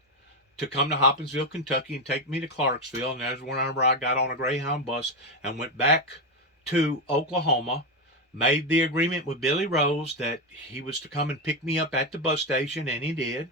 to come to Hopkinsville, Kentucky and take me to Clarksville. And that's whenever I got on a Greyhound bus and went back to Oklahoma, made the agreement with Billy Rose that he was to come and pick me up at the bus station, and he did,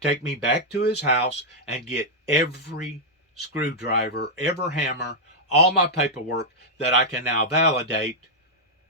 take me back to his house and get every screwdriver, every hammer, all my paperwork that I can now validate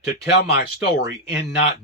to tell my story, and not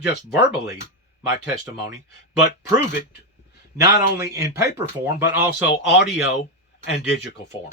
just verbally my testimony, but prove it not only in paper form, but also audio and digital form.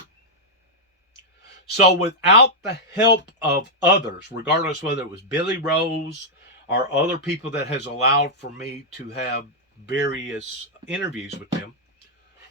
So without the help of others, regardless whether it was Billy Rose or other people that has allowed for me to have various interviews with them,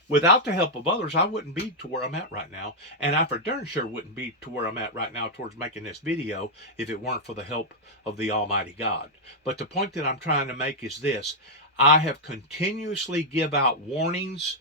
without the help of others, I wouldn't be to where I'm at right now. And I for darn sure wouldn't be to where I'm at right now towards making this video if it weren't for the help of the Almighty God. But the point that I'm trying to make is this. I have continuously give out warnings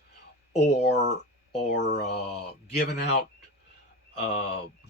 or given out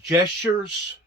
gestures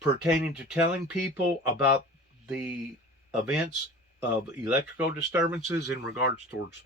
pertaining to telling people about the events of electrical disturbances in regards towards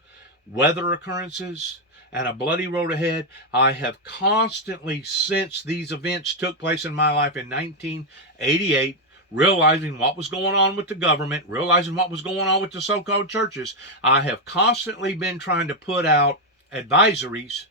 weather occurrences and a bloody road ahead. I have constantly, since these events took place in my life in 1988, realizing what was going on with the government, realizing what was going on with the so-called churches, I have constantly been trying to put out advisories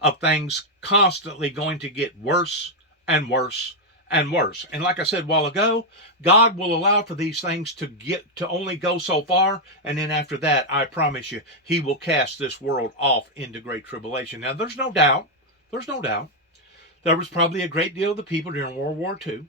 of things constantly going to get worse and worse and worse. And like I said a while ago, God will allow for these things to only go so far, and then after that, I promise you, he will cast this world off into great tribulation. Now, there's no doubt, there was probably a great deal of the people during World War II,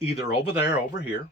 either over there or over here,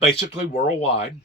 basically worldwide,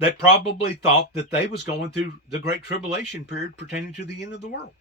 that probably thought that they was going through the great tribulation period pertaining to the end of the world,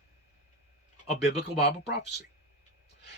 a biblical Bible prophecy.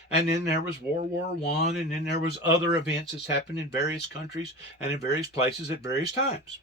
And then there was World War I, and then there was other events that's happened in various countries and in various places at various times,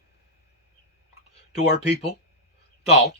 to where people thought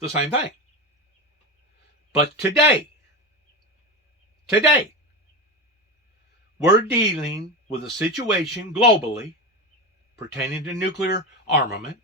the same thing. But today, we're dealing with a situation globally pertaining to nuclear armament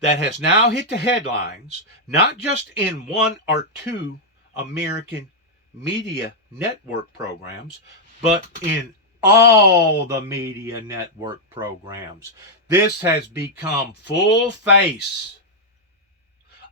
that has now hit the headlines, not just in one or two American media network programs, but in all the media network programs. This has become full face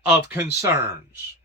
of concerns,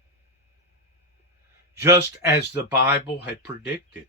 just as the Bible had predicted.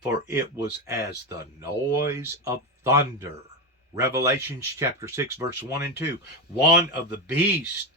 For it was as the noise of thunder. Revelation chapter 6, verse 1 and 2. One of the beasts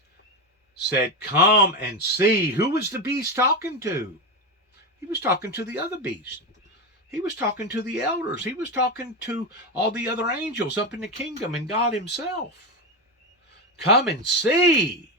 said, "Come and see." Who was the beast talking to? He was talking to the other beast. He was talking to the elders. He was talking to all the other angels up in the kingdom and God himself. Come and see,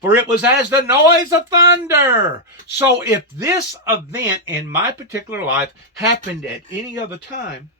for it was as the noise of thunder. So if this event in my particular life happened at any other time,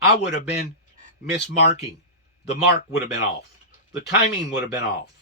I would have been mismarking. The mark would have been off. The timing would have been off.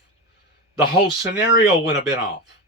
The whole scenario would have been off.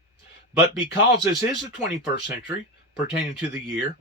But because this is the 21st century, pertaining to the year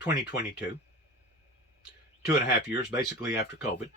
2022, 2.5 years basically after COVID,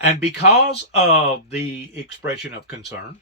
and because of the expression of concern,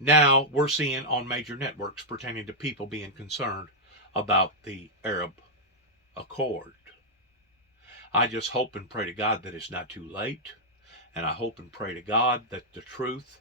now we're seeing on major networks pertaining to people being concerned about the Arab Accord. I just hope and pray to God that it's not too late. And I hope and pray to God that the truth,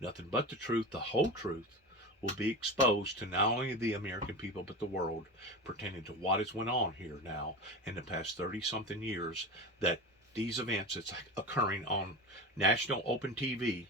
nothing but the truth, the whole truth, will be exposed to not only the American people, but the world, pertaining to what has went on here now in the past 30-something years, that these events that's occurring on national open TV,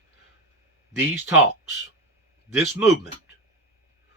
these talks, this movement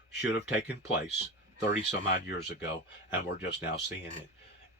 should have taken place 30-some-odd years ago, and we're just now seeing it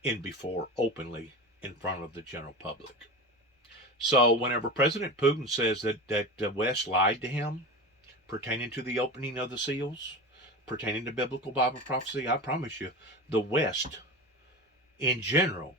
in before openly in front of the general public. So whenever President Putin says that the West lied to him pertaining to the opening of the seals, pertaining to biblical Bible prophecy, I promise you, the West in general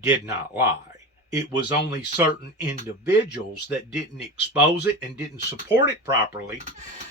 did not lie. It was only certain individuals that didn't expose it and didn't support it properly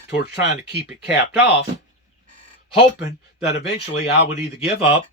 towards trying to keep it capped off, hoping that eventually I would either give up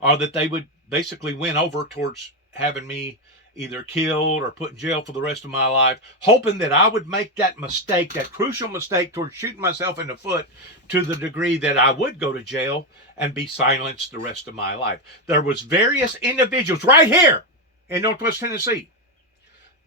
or that they would basically win over towards having me either killed or put in jail for the rest of my life, hoping that I would make that mistake, that crucial mistake towards shooting myself in the foot to the degree that I would go to jail and be silenced the rest of my life. There was various individuals right here in Northwest Tennessee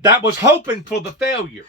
that was hoping for the failure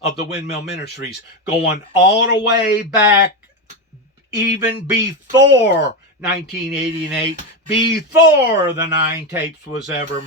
of the Windmill Ministries, going all the way back even before 1988, before the 9 tapes was ever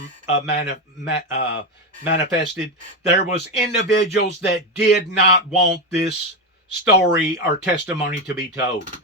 manifested, there was individuals that did not want this story or testimony to be told.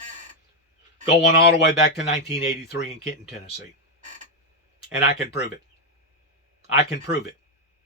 Going all the way back to 1983 in Kenton, Tennessee. And I can prove it. I can prove it.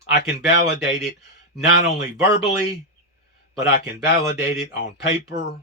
I can validate it not only verbally, but I can validate it on paper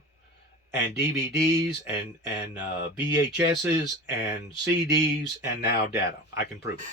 and DVDs and VHSs and CDs and now data. I can prove it.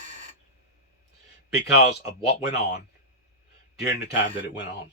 Because of what went on during the time that it went on.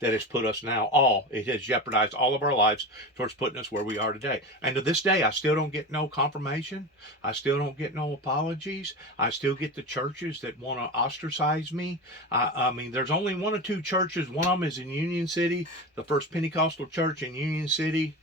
That has put us now it has jeopardized all of our lives towards putting us where we are today. And to this day, I still don't get no confirmation. I still don't get no apologies. I still get the churches that want to ostracize me. I mean, there's only 1 or 2 churches. One of them is in Union City, the First Pentecostal Church in Union City.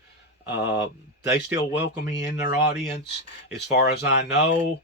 They still welcome me in their audience. As far as I know,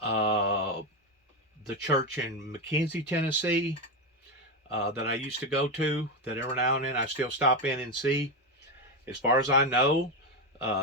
the church in McKenzie, Tennessee, that I used to go to, that every now and then I still stop in and see. As far as I know,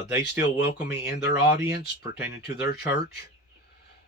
they still welcome me in their audience pertaining to their church.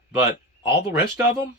But all the rest of them,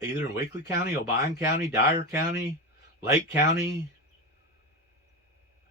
either in Weakley County, Obion County, Dyer County, Lake County,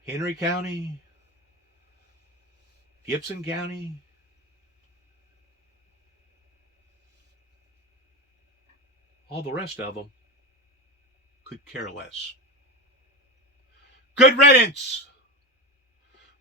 Henry County, Gibson County, all the rest of them could care less. Good riddance.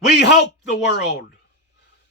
We hope the world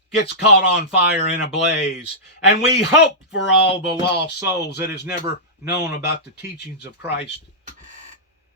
gets caught on fire in a blaze, and we hope for all the lost souls that has never known about the teachings of Christ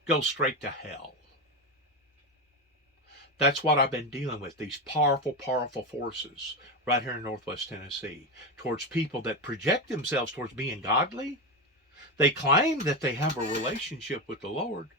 go straight to hell. That's what I've been dealing with, these powerful, powerful forces right here in Northwest Tennessee towards people that project themselves towards being godly. They claim that they have a relationship with the Lord,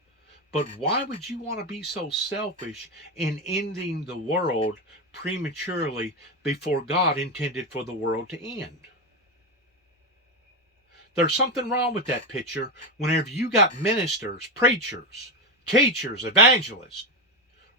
but why would you want to be so selfish in ending the world prematurely before God intended for the world to end? There's something wrong with that picture whenever you got ministers, preachers, teachers, evangelists,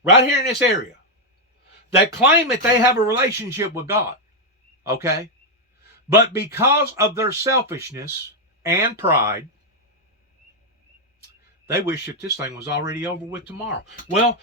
right here in this area, that claim that they have a relationship with God, okay? But because of their selfishness and pride, they wish that this thing was already over with tomorrow. Well,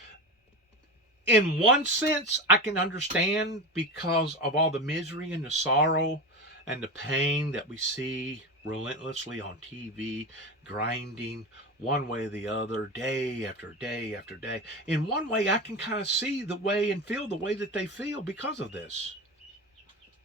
in one sense, I can understand because of all the misery and the sorrow and the pain that we see relentlessly on TV, grinding one way or the other, day after day after day. In one way, I can kind of see the way and feel the way that they feel because of this.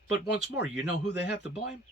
But once more, you know who they have to blame?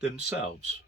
Themselves.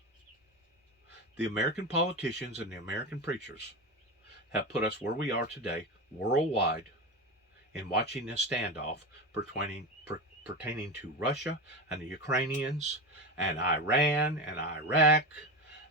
The American politicians and the American preachers have put us where we are today, worldwide, in watching this standoff pertaining to Russia and the Ukrainians and Iran and Iraq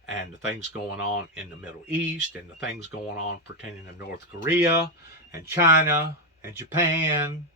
and the things going on in the Middle East and the things going on pertaining to North Korea and China and Japan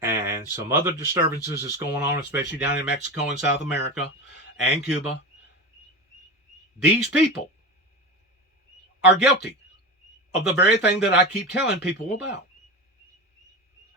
and some other disturbances that's going on, especially down in Mexico and South America and Cuba. These people are guilty of the very thing that I keep telling people about.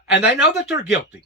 And they know that they're guilty.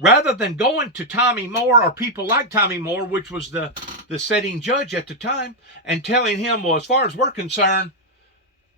Rather than going to Tommy Moore or people like Tommy Moore, which was the sitting judge at the time, and telling him, well, as far as we're concerned,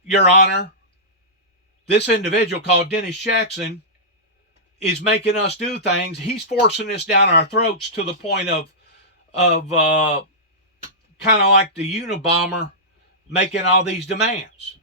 Your Honor, this individual called Dennis Jackson is making us do things. He's forcing this down our throats to the point of kind of like the Unabomber making all these demands.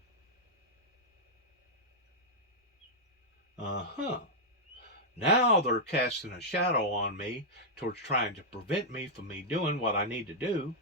Now they're casting a shadow on me towards trying to prevent me from me doing what I need to do,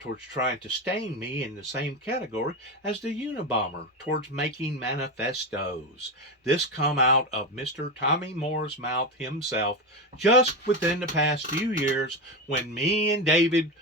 towards trying to stain me in the same category as the Unabomber, towards making manifestos. This come out of Mr. Tommy Moore's mouth himself just within the past few years when me and David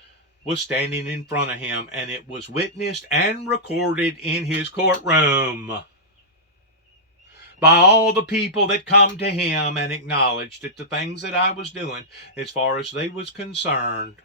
was standing in front of him, and it was witnessed and recorded in his courtroom by all the people that come to him and acknowledged that the things that I was doing, as far as they was concerned,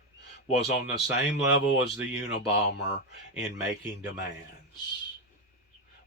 was on the same level as the Unabomber in making demands.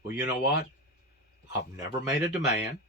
Well, you know what? I've never made a demand.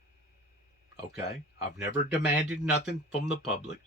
Okay? I've never demanded nothing from the public.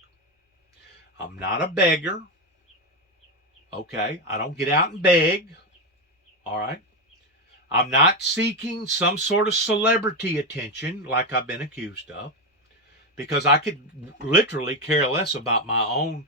I'm not a beggar. Okay? I don't get out and beg. All right? I'm not seeking some sort of celebrity attention like I've been accused of, because I could literally care less about my own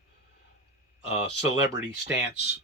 celebrity stance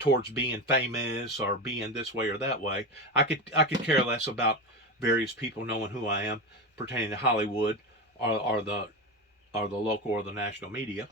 towards being famous or being this way or that way. I could care less about various people knowing who I am pertaining to Hollywood or the local or the national media,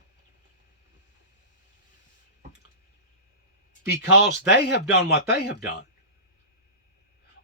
because they have done what they have done,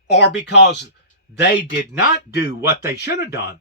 or because they did not do what they should have done,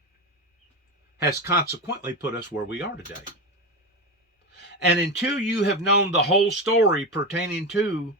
has consequently put us where we are today. And until you have known the whole story pertaining to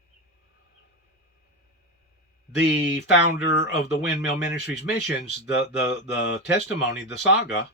the founder of the Windmill Ministries missions, the testimony, the saga,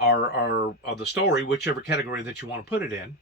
or the story, whichever category that you want to put it in.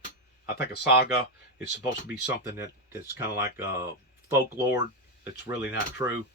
I think a saga is supposed to be something that's kind of like a folklore that's really not true.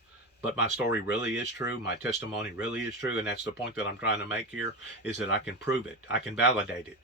But my story really is true. My testimony really is true. And that's the point that I'm trying to make here, is that I can prove it. I can validate it.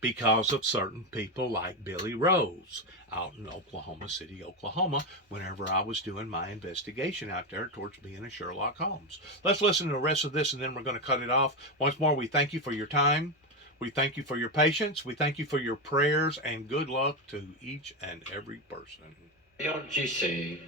Because of certain people like Billy Rose out in Oklahoma City, Oklahoma, whenever I was doing my investigation out there towards being a Sherlock Holmes. Let's listen to the rest of this, and then we're going to cut it off. Once more, we thank you for your time. We thank you for your patience. We thank you for your prayers, and good luck to each and every person. Your GC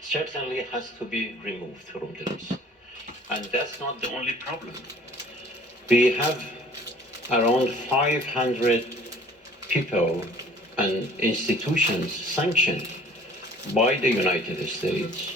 certainly has to be removed from the list. And that's not the only problem. We have around 500 people and institutions sanctioned by the United States.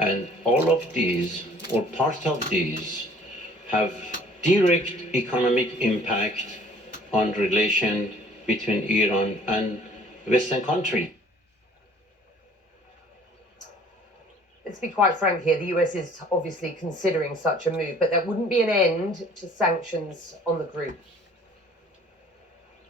And all of these, or part of these, have direct economic impact on relation between Iran and Western countries. Let's be quite frank here, the US is obviously considering such a move, but there wouldn't be an end to sanctions on the group.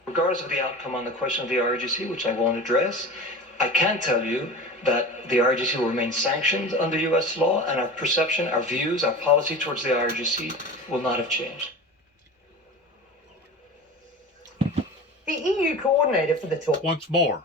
Regardless of the outcome on the question of the RGC, which I won't address, I can tell you that the RGC will remain sanctioned under US law, and our perception, our views, our policy towards the RGC will not have changed. The EU coordinator for the talk. Once more,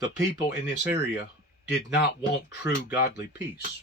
the people in this area did not want true godly peace.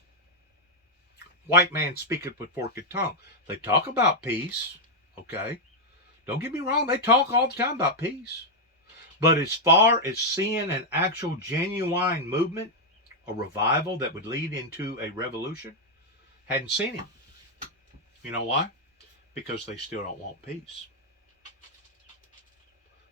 White man speaketh with forked tongue. They talk about peace, okay? Don't get me wrong, they talk all the time about peace. But as far as seeing an actual genuine movement, a revival that would lead into a revolution, hadn't seen him. You know why? Because they still don't want peace.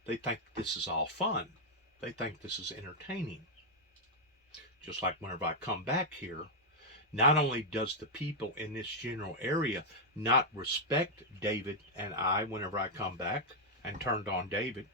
They think this is all fun. They think this is entertaining. Just like whenever I come back here, not only does the people in this general area not respect David and I whenever I come back and turned on David,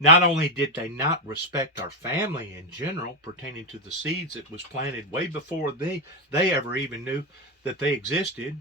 not only did they not respect our family in general pertaining to the seeds that was planted way before they ever even knew that they existed,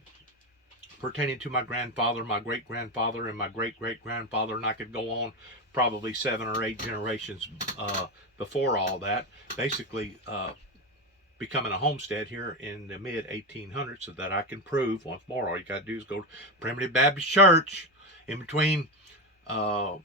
pertaining to my grandfather, my great-grandfather, and my great-great-grandfather, and I could go on probably 7 or 8 generations before all that, basically becoming a homestead here in the mid-1800s, so that I can prove, once more, all you got to do is go to Primitive Baptist Church in between Mount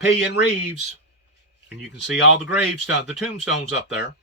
P and Reeves, and you can see all the gravestones, the tombstones up there.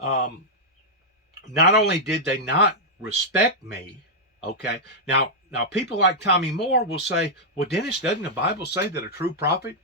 Not only did they not respect me, okay, now people like Tommy Moore will say, well, Dennis, doesn't the Bible say that a true prophet,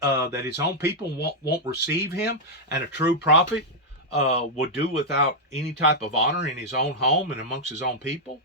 that his own people won't receive him, and a true prophet would do without any type of honor in his own home and amongst his own people?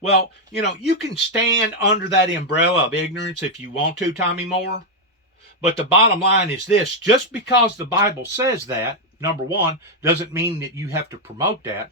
Well, you know, you can stand under that umbrella of ignorance if you want to, Tommy Moore. But the bottom line is this: just because the Bible says that, number one, doesn't mean that you have to promote that.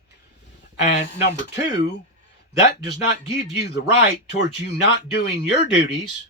And number two, that does not give you the right towards you not doing your duties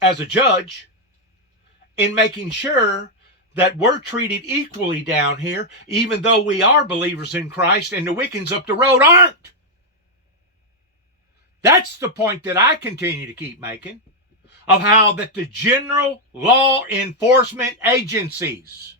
as a judge in making sure that we're treated equally down here, even though we are believers in Christ and the Wiccans up the road aren't. That's the point that I continue to keep making, of how that the general law enforcement agencies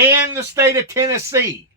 and the state of Tennessee,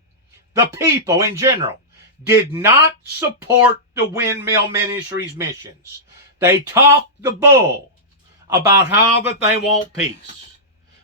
the people in general, did not support the Windmill Ministries missions. They talk the bull about how that they want peace.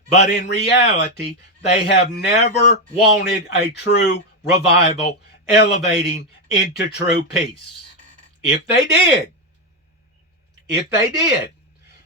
But in reality, they have never wanted a true revival elevating into true peace. If they did,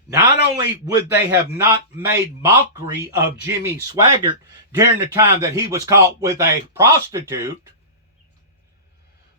not only would they have not made mockery of Jimmy Swaggart during the time that he was caught with a prostitute,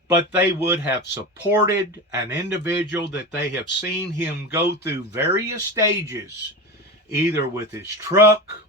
but they would have supported an individual that they have seen him go through various stages, either with his truck,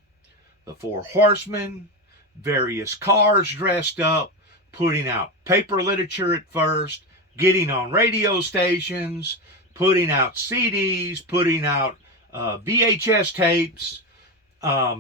the Four Horsemen, various cars dressed up, putting out paper literature at first, getting on radio stations, putting out CDs, putting out VHS tapes,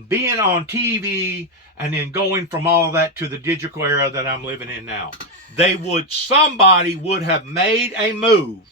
being on TV, and then going from all of that to the digital era that I'm living in now. Somebody would have made a move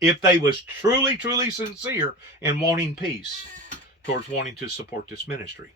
if they was truly, truly sincere in wanting peace towards wanting to support this ministry.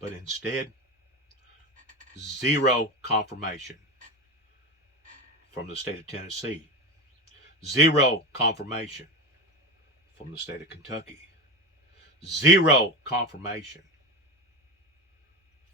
But instead, zero confirmation from the state of Tennessee. Zero confirmation from the state of Kentucky. Zero confirmation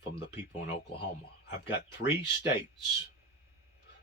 from the people in Oklahoma. I've got 3 states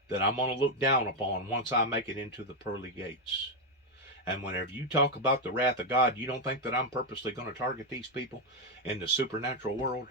that I'm going to look down upon once I make it into the pearly gates. And whenever you talk about the wrath of God, you don't think that I'm purposely going to target these people in the supernatural world?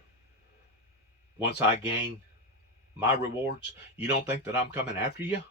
Once I gain my rewards, you don't think that I'm coming after you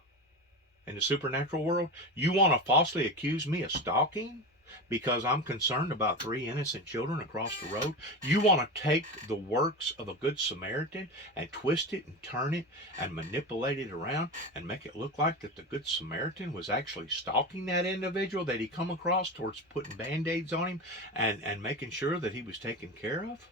in the supernatural world? You want to falsely accuse me of stalking because I'm concerned about 3 innocent children across the road? You want to take the works of a good Samaritan and twist it and turn it and manipulate it around and make it look like that the good Samaritan was actually stalking that individual that he come across towards putting band-aids on him and making sure that he was taken care of?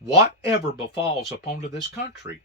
Whatever befalls upon to this country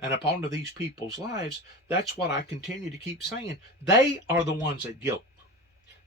and upon to these people's lives, that's what I continue to keep saying. They are the ones at guilt.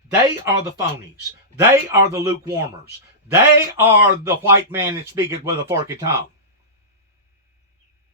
They are the phonies. They are the lukewarmers. They are the white man that speaketh with a forked tongue.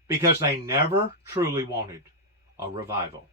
Because they never truly wanted a revival.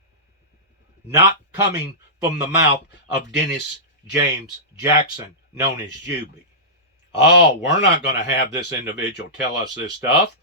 Not coming from the mouth of Dennis James Jackson, known as Juby. Oh, we're not going to have this individual tell us this stuff.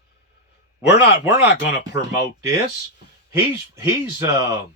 We're not going to promote this. He's trying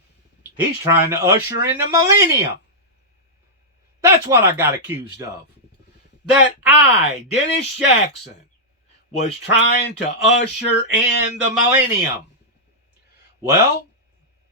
to usher in the millennium. That's what I got accused of. That I, Dennis Jackson, was trying to usher in the millennium. Well,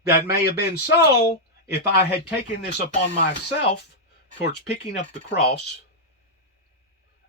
that may have been so if I had taken this upon myself towards picking up the cross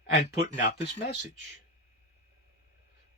and putting out this message.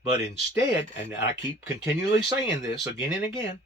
But instead, and I keep continually saying this again and again,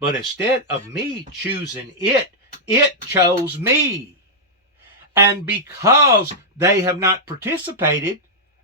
but instead of me choosing it, it chose me. And because they have not participated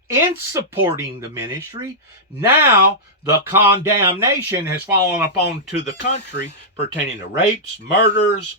in supporting the ministry, now the condemnation has fallen upon to the country pertaining to rapes, murders,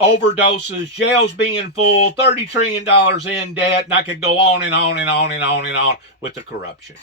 overdoses, jails being full, $30 trillion in debt, and I could go on and on and on and on and on with the corruption.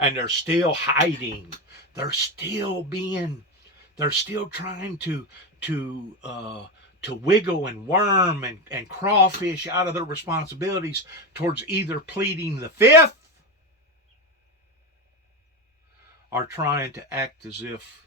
And they're still hiding. They're still trying to wiggle and worm and crawfish out of their responsibilities towards either pleading the fifth or trying to act as if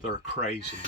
they're crazy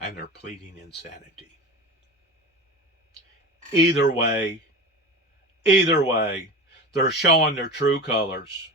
and they're pleading insanity. Either way, they're showing their true colors.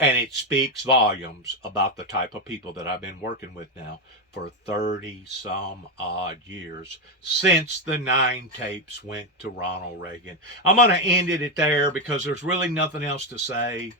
And it speaks volumes about the type of people that I've been working with now for 30-some odd years since the 9 tapes went to Ronald Reagan. I'm going to end it there because there's really nothing else to say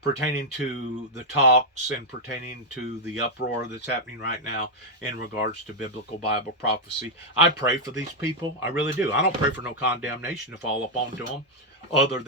pertaining to the talks and pertaining to the uproar that's happening right now in regards to biblical Bible prophecy. I pray for these people. I really do. I don't pray for no condemnation to fall upon to them other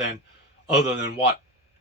than what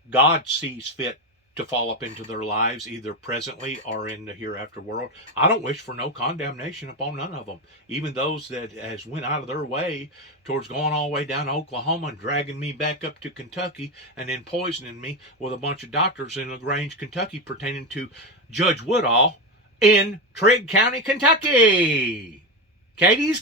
God sees fit to fall up into their lives, either presently or in the hereafter world. I don't wish for no condemnation upon none of them, even those that has went out of their way towards going all the way down to Oklahoma and dragging me back up to Kentucky and then poisoning me with a bunch of doctors in LaGrange, Kentucky, pertaining to Judge Woodall in Trigg County, Kentucky. Katie's,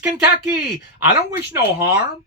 Kentucky. I don't wish no harm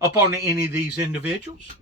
upon any of these individuals.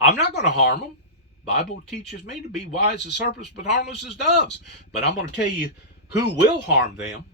I'm not going to harm them. Bible teaches me to be wise as serpents but harmless as doves. But I'm going to tell you who will harm them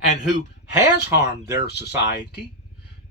and who has harmed their society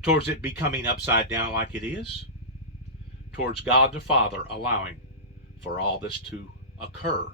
towards it becoming upside down like it is, towards God the Father allowing for all this to occur.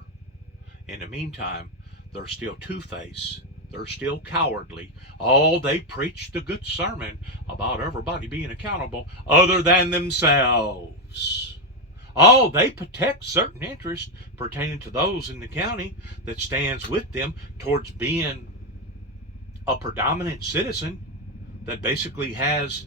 In the meantime, they're still two-faced. They're still cowardly. Oh, they preach the good sermon about everybody being accountable other than themselves. Oh, they protect certain interests pertaining to those in the county that stands with them towards being a predominant citizen that basically has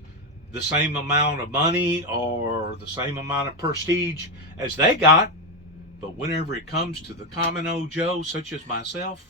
the same amount of money or the same amount of prestige as they got. But whenever it comes to the common old Joe, such as myself,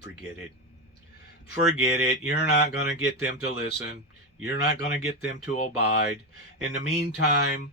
forget it. Forget it. You're not going to get them to listen. You're not going to get them to abide. In the meantime,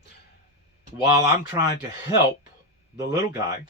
while I'm trying to help the little guy,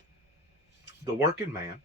the working man,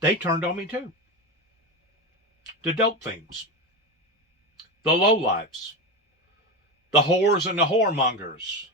they turned on me too. The dope fiends, the lowlifes, the whores and the whoremongers,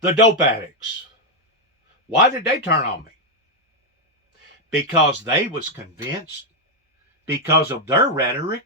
the dope addicts. Why did they turn on me? Because they was convinced, because of their rhetoric,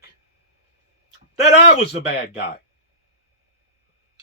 that I was the bad guy.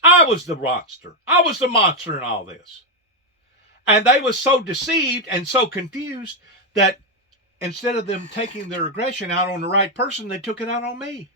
I was the monster. I was the monster in all this. And they was so deceived and so confused that instead of them taking their aggression out on the right person, they took it out on me.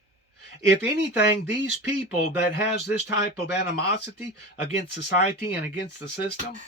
If anything, these people that has this type of animosity against society and against the system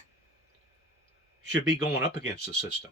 should be going up against the system.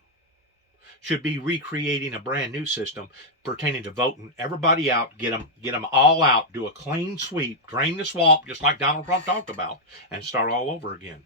Should be recreating a brand new system pertaining to voting everybody out, get them all out, do a clean sweep, drain the swamp, just like Donald Trump talked about, and start all over again.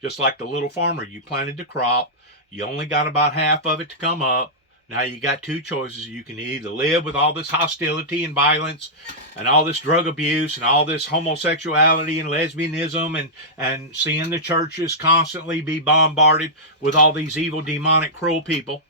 Just like the little farmer, you planted the crop, you only got about half of it to come up. Now you got two choices. You can either live with all this hostility and violence and all this drug abuse and all this homosexuality and lesbianism and seeing the churches constantly be bombarded with all these evil, demonic, cruel people.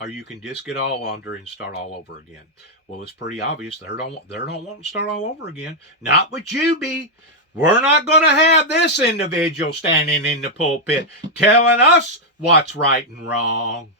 Or you can disc it all under and start all over again. Well, it's pretty obvious they don't want to start all over again. Not with you, B. We're not going to have this individual standing in the pulpit telling us what's right and wrong.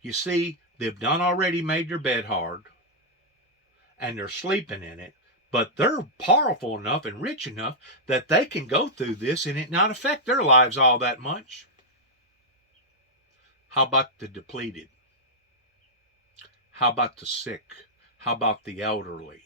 You see, they've done already made their bed hard, and they're sleeping in it, but they're powerful enough and rich enough that they can go through this and it not affect their lives all that much. How about the depleted? How about the sick? How about the elderly?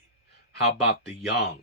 How about the young?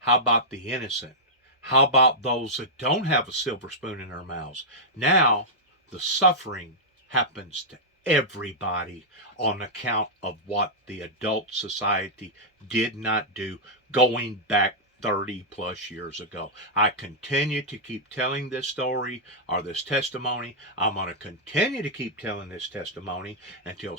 How about the innocent? How about those that don't have a silver spoon in their mouths? Now, the suffering happens to everybody on account of what the adult society did not do going back 30 plus years ago. I continue to keep telling this story or this testimony. I'm going to continue to keep telling this testimony until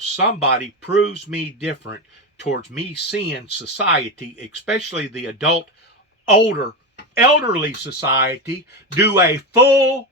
somebody proves me different towards me seeing society, especially the adult, older, elderly society, do a full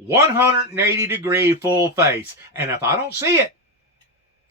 180-degree full face. And if I don't see it,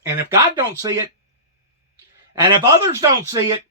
and if God don't see it, and if others don't see it,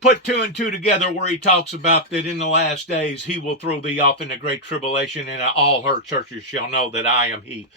put two and two together where he talks about that in the last days he will throw thee off in the great tribulation, and all her churches shall know that I am he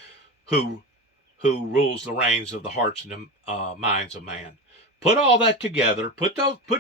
who rules the reins of the hearts and the minds of man. Put all that together, put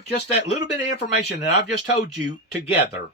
just that little bit of information that I've just told you together,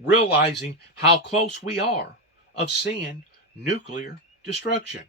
realizing how close we are of seeing nuclear destruction.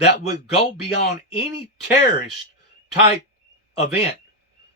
That would go beyond any terrorist type event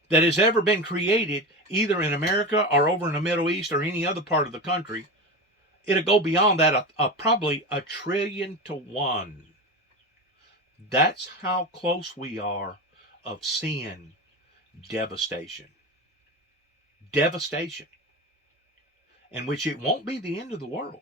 that has ever been created, either in America or over in the Middle East or any other part of the country. It'll go beyond that probably 1 trillion to 1. That's how close we are of seeing devastation. Devastation. In which it won't be the end of the world.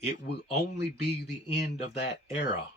It will only be the end of that era.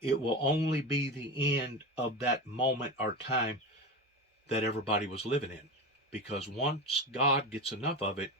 It will only be the end of that moment or time that everybody was living in. Because once God gets enough of it,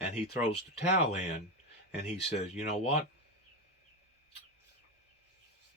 and he throws the towel in, and he says, you know what?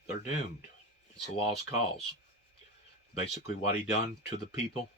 They're doomed. It's a lost cause. Basically what he done to the people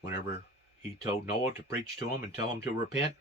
whenever he told Noah to preach to them and tell them to repent.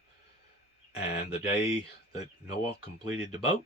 And the day that Noah completed the boat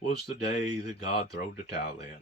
was the day that God threw the towel in.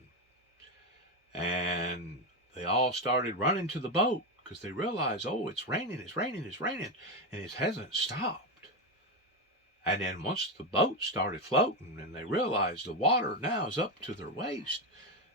And they all started running to the boat because they realized, oh, it's raining, it's raining, it's raining. And it hasn't stopped. And then once the boat started floating and they realized the water now is up to their waist.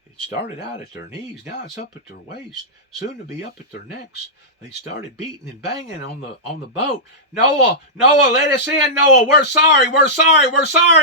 It started out at their knees, now it's up at their waist, soon to be up at their necks. They started beating and banging on the boat. Noah, Noah, let us in, Noah. We're sorry,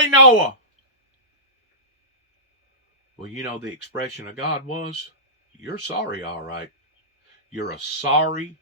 Noah. Well, you know the expression of God was, you're sorry, all right. You're a sorry,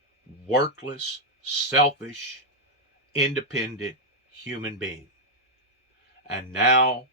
worthless, selfish, independent human being. And now,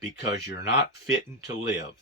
because you're not fitting to live,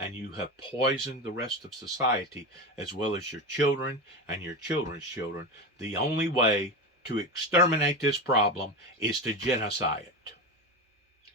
and you have poisoned the rest of society, as well as your children and your children's children, the only way to exterminate this problem is to genocide it.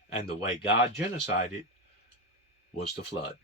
And the way God genocided it was the flood.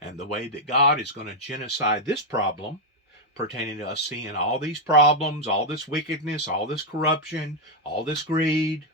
And the way that God is going to genocide this problem, pertaining to us seeing all these problems, all this wickedness, all this corruption, all this greed,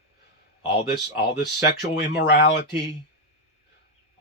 all this sexual immorality,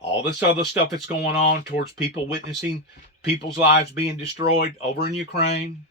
all this other stuff that's going on towards people witnessing people's lives being destroyed over in Ukraine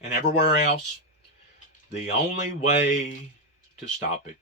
and everywhere else. The only way to stop it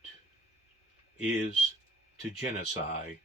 is to genocide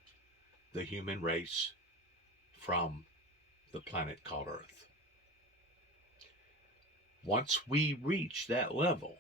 the human race from the planet called Earth. Once we reach that level,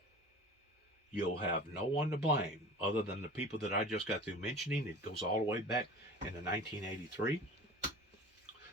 you'll have no one to blame other than the people that I just got through mentioning. It goes all the way back into 1983.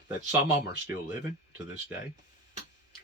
That some of them are still living to this day.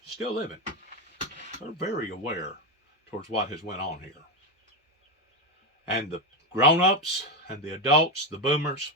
Still living. They're very aware towards what has went on here. And the grown-ups and the adults, the boomers,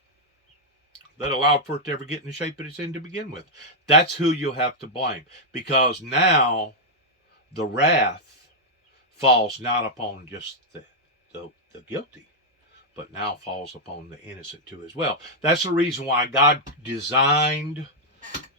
that allowed for it to ever get in the shape that it's in to begin with. That's who you'll have to blame. Because now the wrath falls not upon just the guilty, but now falls upon the innocent too as well. That's the reason why God designed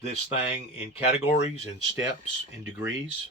this thing in categories and steps and degrees.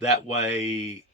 That way,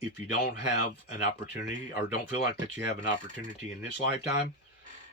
if you don't have an opportunity or don't feel like that you have an opportunity in this lifetime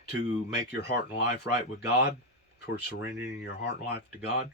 to make your heart and life right with God, towards surrendering your heart and life to God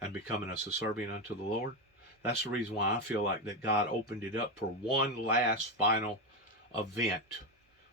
and becoming a subservient unto the Lord, that's the reason why I feel like that God opened it up for one last final event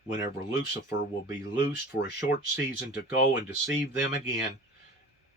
whenever Lucifer will be loosed for a short season to go and deceive them again.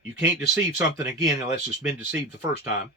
You can't deceive something again unless it's been deceived the first time.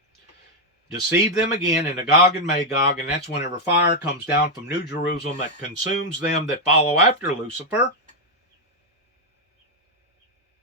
Deceive them again in Gog and Magog, and that's whenever fire comes down from New Jerusalem that consumes them that follow after Lucifer,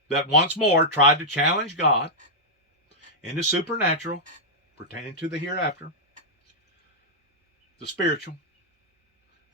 that once more tried to challenge God in the supernatural, pertaining to the hereafter, the spiritual.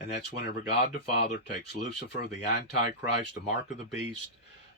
And that's whenever God the Father takes Lucifer, the Antichrist, the mark of the beast,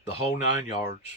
the whole 9 yards,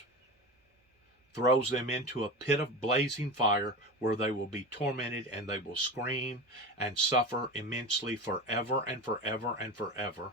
throws them into a pit of blazing fire where they will be tormented and they will scream and suffer immensely forever and forever and forever.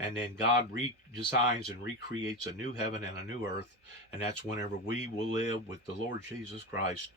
And then God redesigns and recreates a new heaven and a new earth. And that's whenever we will live with the Lord Jesus Christ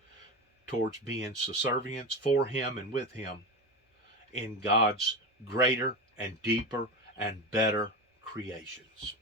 towards being subservients for him and with him in God's greater and deeper and better creations.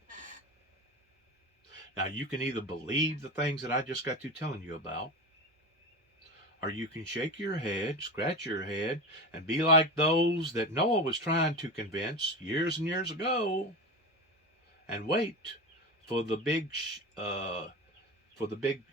Now, you can either believe the things that I just got through telling you about, or you can shake your head, scratch your head, and be like those that Noah was trying to convince years and years ago, and wait for the big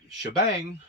shebang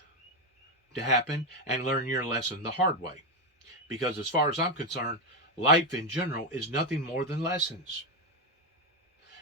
to happen and learn your lesson the hard way. Because as far as I'm concerned, life in general is nothing more than lessons.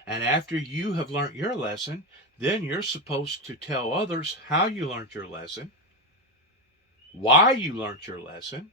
And after you have learned your lesson, then you're supposed to tell others how you learned your lesson, why you learned your lesson,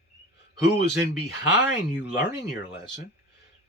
who was in behind you learning your lesson,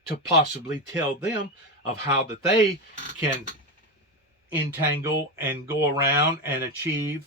to possibly tell them of how that they can entangle and go around and achieve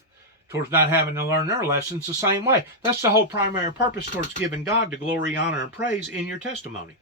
towards not having to learn their lessons the same way. That's the whole primary purpose towards giving God the glory, honor, and praise in your testimony.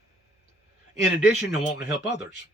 In addition to wanting to help others.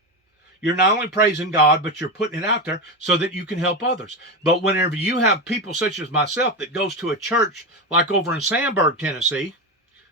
You're not only praising God, but you're putting it out there so that you can help others. But whenever you have people such as myself that goes to a church like over in Sandburg, Tennessee,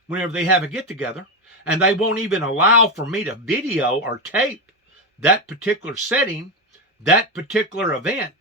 whenever they have a get-together, and they won't even allow for me to video or tape that particular setting, that particular event,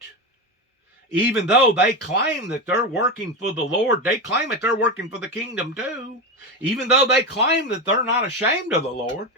even though they claim that they're working for the Lord, they claim that they're working for the kingdom too, even though they claim that they're not ashamed of the Lord,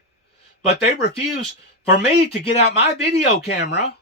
but they refuse for me to get out my video camera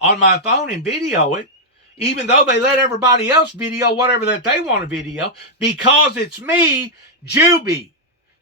on my phone and video it, even though they let everybody else video whatever that they want to video, because it's me, Juby.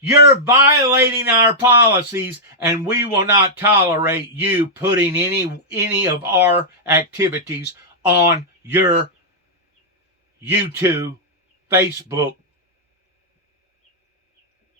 You're violating our policies, and we will not tolerate you putting any of our activities on your YouTube, Facebook,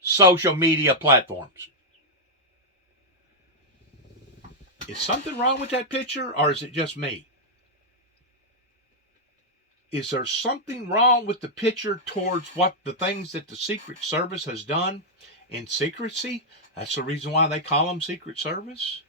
social media platforms. Is something wrong with that picture, or is it just me? Is there something wrong with the picture towards what the things that the Secret Service has done in secrecy? That's the reason why they call them Secret Service.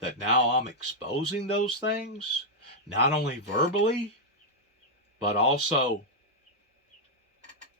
That now I'm exposing those things, not only verbally, but also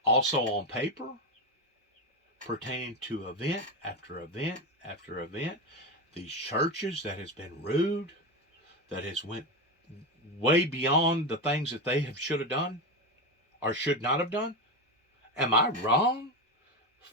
on paper, pertaining to event after event after event. These churches that has been rude, that has went way beyond the things that they should have done or should not have done. Am I wrong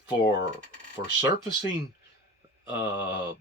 for surfacing the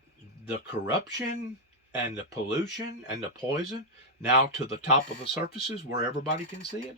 corruption and the pollution and the poison now to the top of the surfaces where everybody can see it?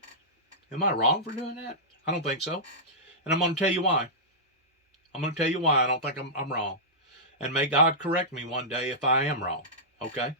Am I wrong for doing that? I don't think so. And I'm going to tell you why. I don't think I'm wrong. And may God correct me one day if I am wrong. Okay?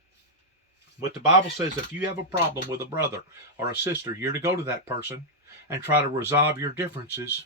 What the Bible says, if you have a problem with a brother or a sister, you're to go to that person and try to resolve your differences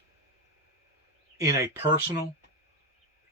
in a personal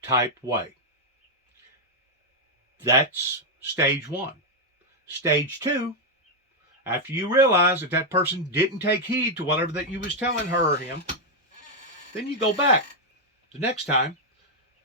type way. That's stage one. Stage two, after you realize that that person didn't take heed to whatever that you was telling her or him, then you go back the next time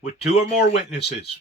with 2 or more witnesses.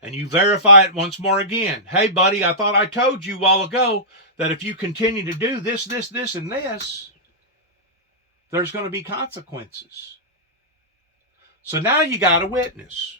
And you verify it once more again. Hey, buddy, I thought I told you a while ago that if you continue to do this, this, this, and this, there's going to be consequences. So now you got a witness,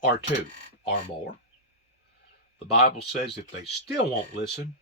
or 2 or more. The Bible says if they still won't listen,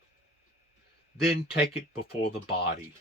then take it before the body.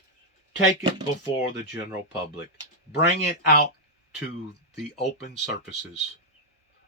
Take it before the general public. Bring it out to the open surfaces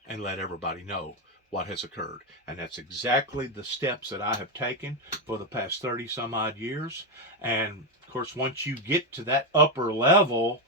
and let everybody know what has occurred. And that's exactly the steps that I have taken for the past 30 some odd years. And of course, once you get to that upper level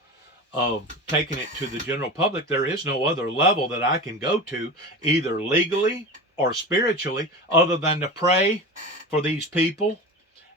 of taking it to the general public, there is no other level that I can go to, either legally or spiritually, other than to pray for these people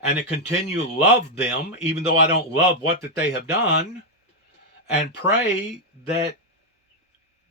and to continue to love them, even though I don't love what that they have done, and pray that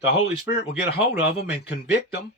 the Holy Spirit will get a hold of them and convict them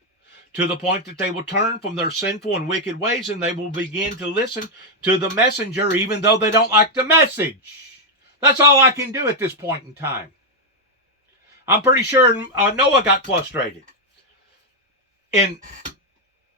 to the point that they will turn from their sinful and wicked ways, and they will begin to listen to the messenger, even though they don't like the message. That's all I can do at this point in time. I'm pretty sure Noah got frustrated in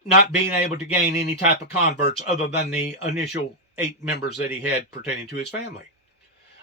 not being able to gain any type of converts other than the initial 8 members that he had pertaining to his family.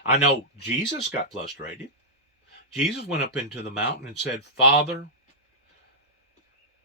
I know Jesus got frustrated. Jesus went up into the mountain and said, Father,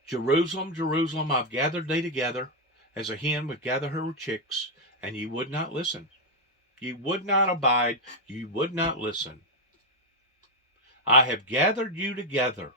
Jerusalem, Jerusalem, I've gathered thee together as a hen would gather her chicks, and ye would not listen. Ye would not abide. Ye would not listen. I have gathered you together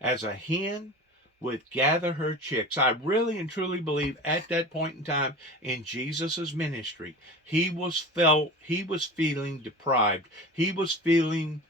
as a hen would gather her chicks. I really and truly believe at that point in time in Jesus's ministry, he was feeling deprived. He was feeling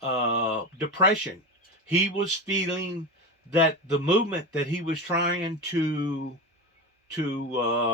depression. He was feeling that the movement that he was trying to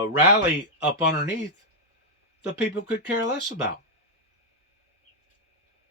rally up underneath, the people could care less about.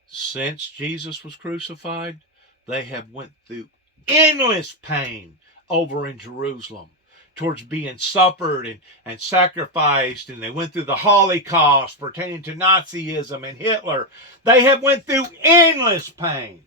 Since Jesus was crucified, they have went through endless pain over in Jerusalem towards being suffered and sacrificed, and they went through the Holocaust pertaining to Nazism and Hitler. They have went through endless pain.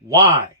Why?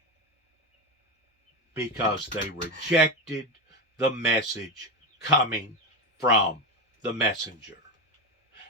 Because they rejected the message coming from the messenger.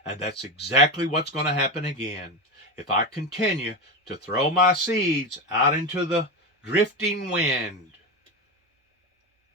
And that's exactly what's going to happen again if I continue to throw my seeds out into the drifting wind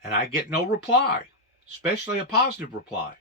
and I get no reply, especially a positive reply.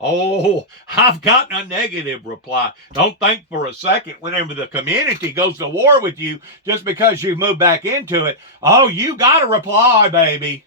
Oh, I've gotten a negative reply. Don't think for a second whenever the community goes to war with you just because you move back into it. Oh, you got a reply, baby.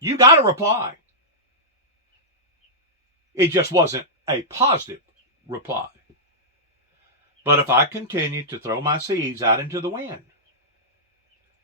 You got a reply. It just wasn't a positive reply. But if I continue to throw my seeds out into the wind,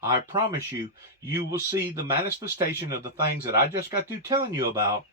I promise you, you will see the manifestation of the things that I just got through telling you about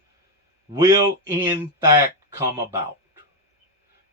will in fact come about.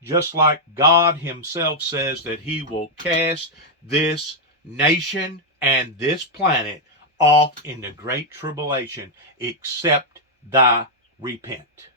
Just like God himself says that he will cast this nation and this planet off in the great tribulation, except thy repent.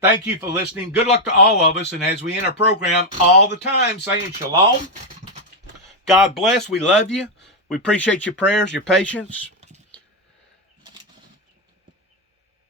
Thank you for listening. Good luck to all of us. And as we end our program all the time saying shalom, God bless. We love you. We appreciate your prayers, your patience.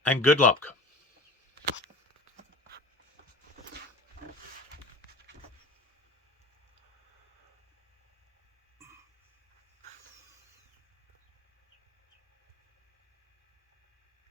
And good luck.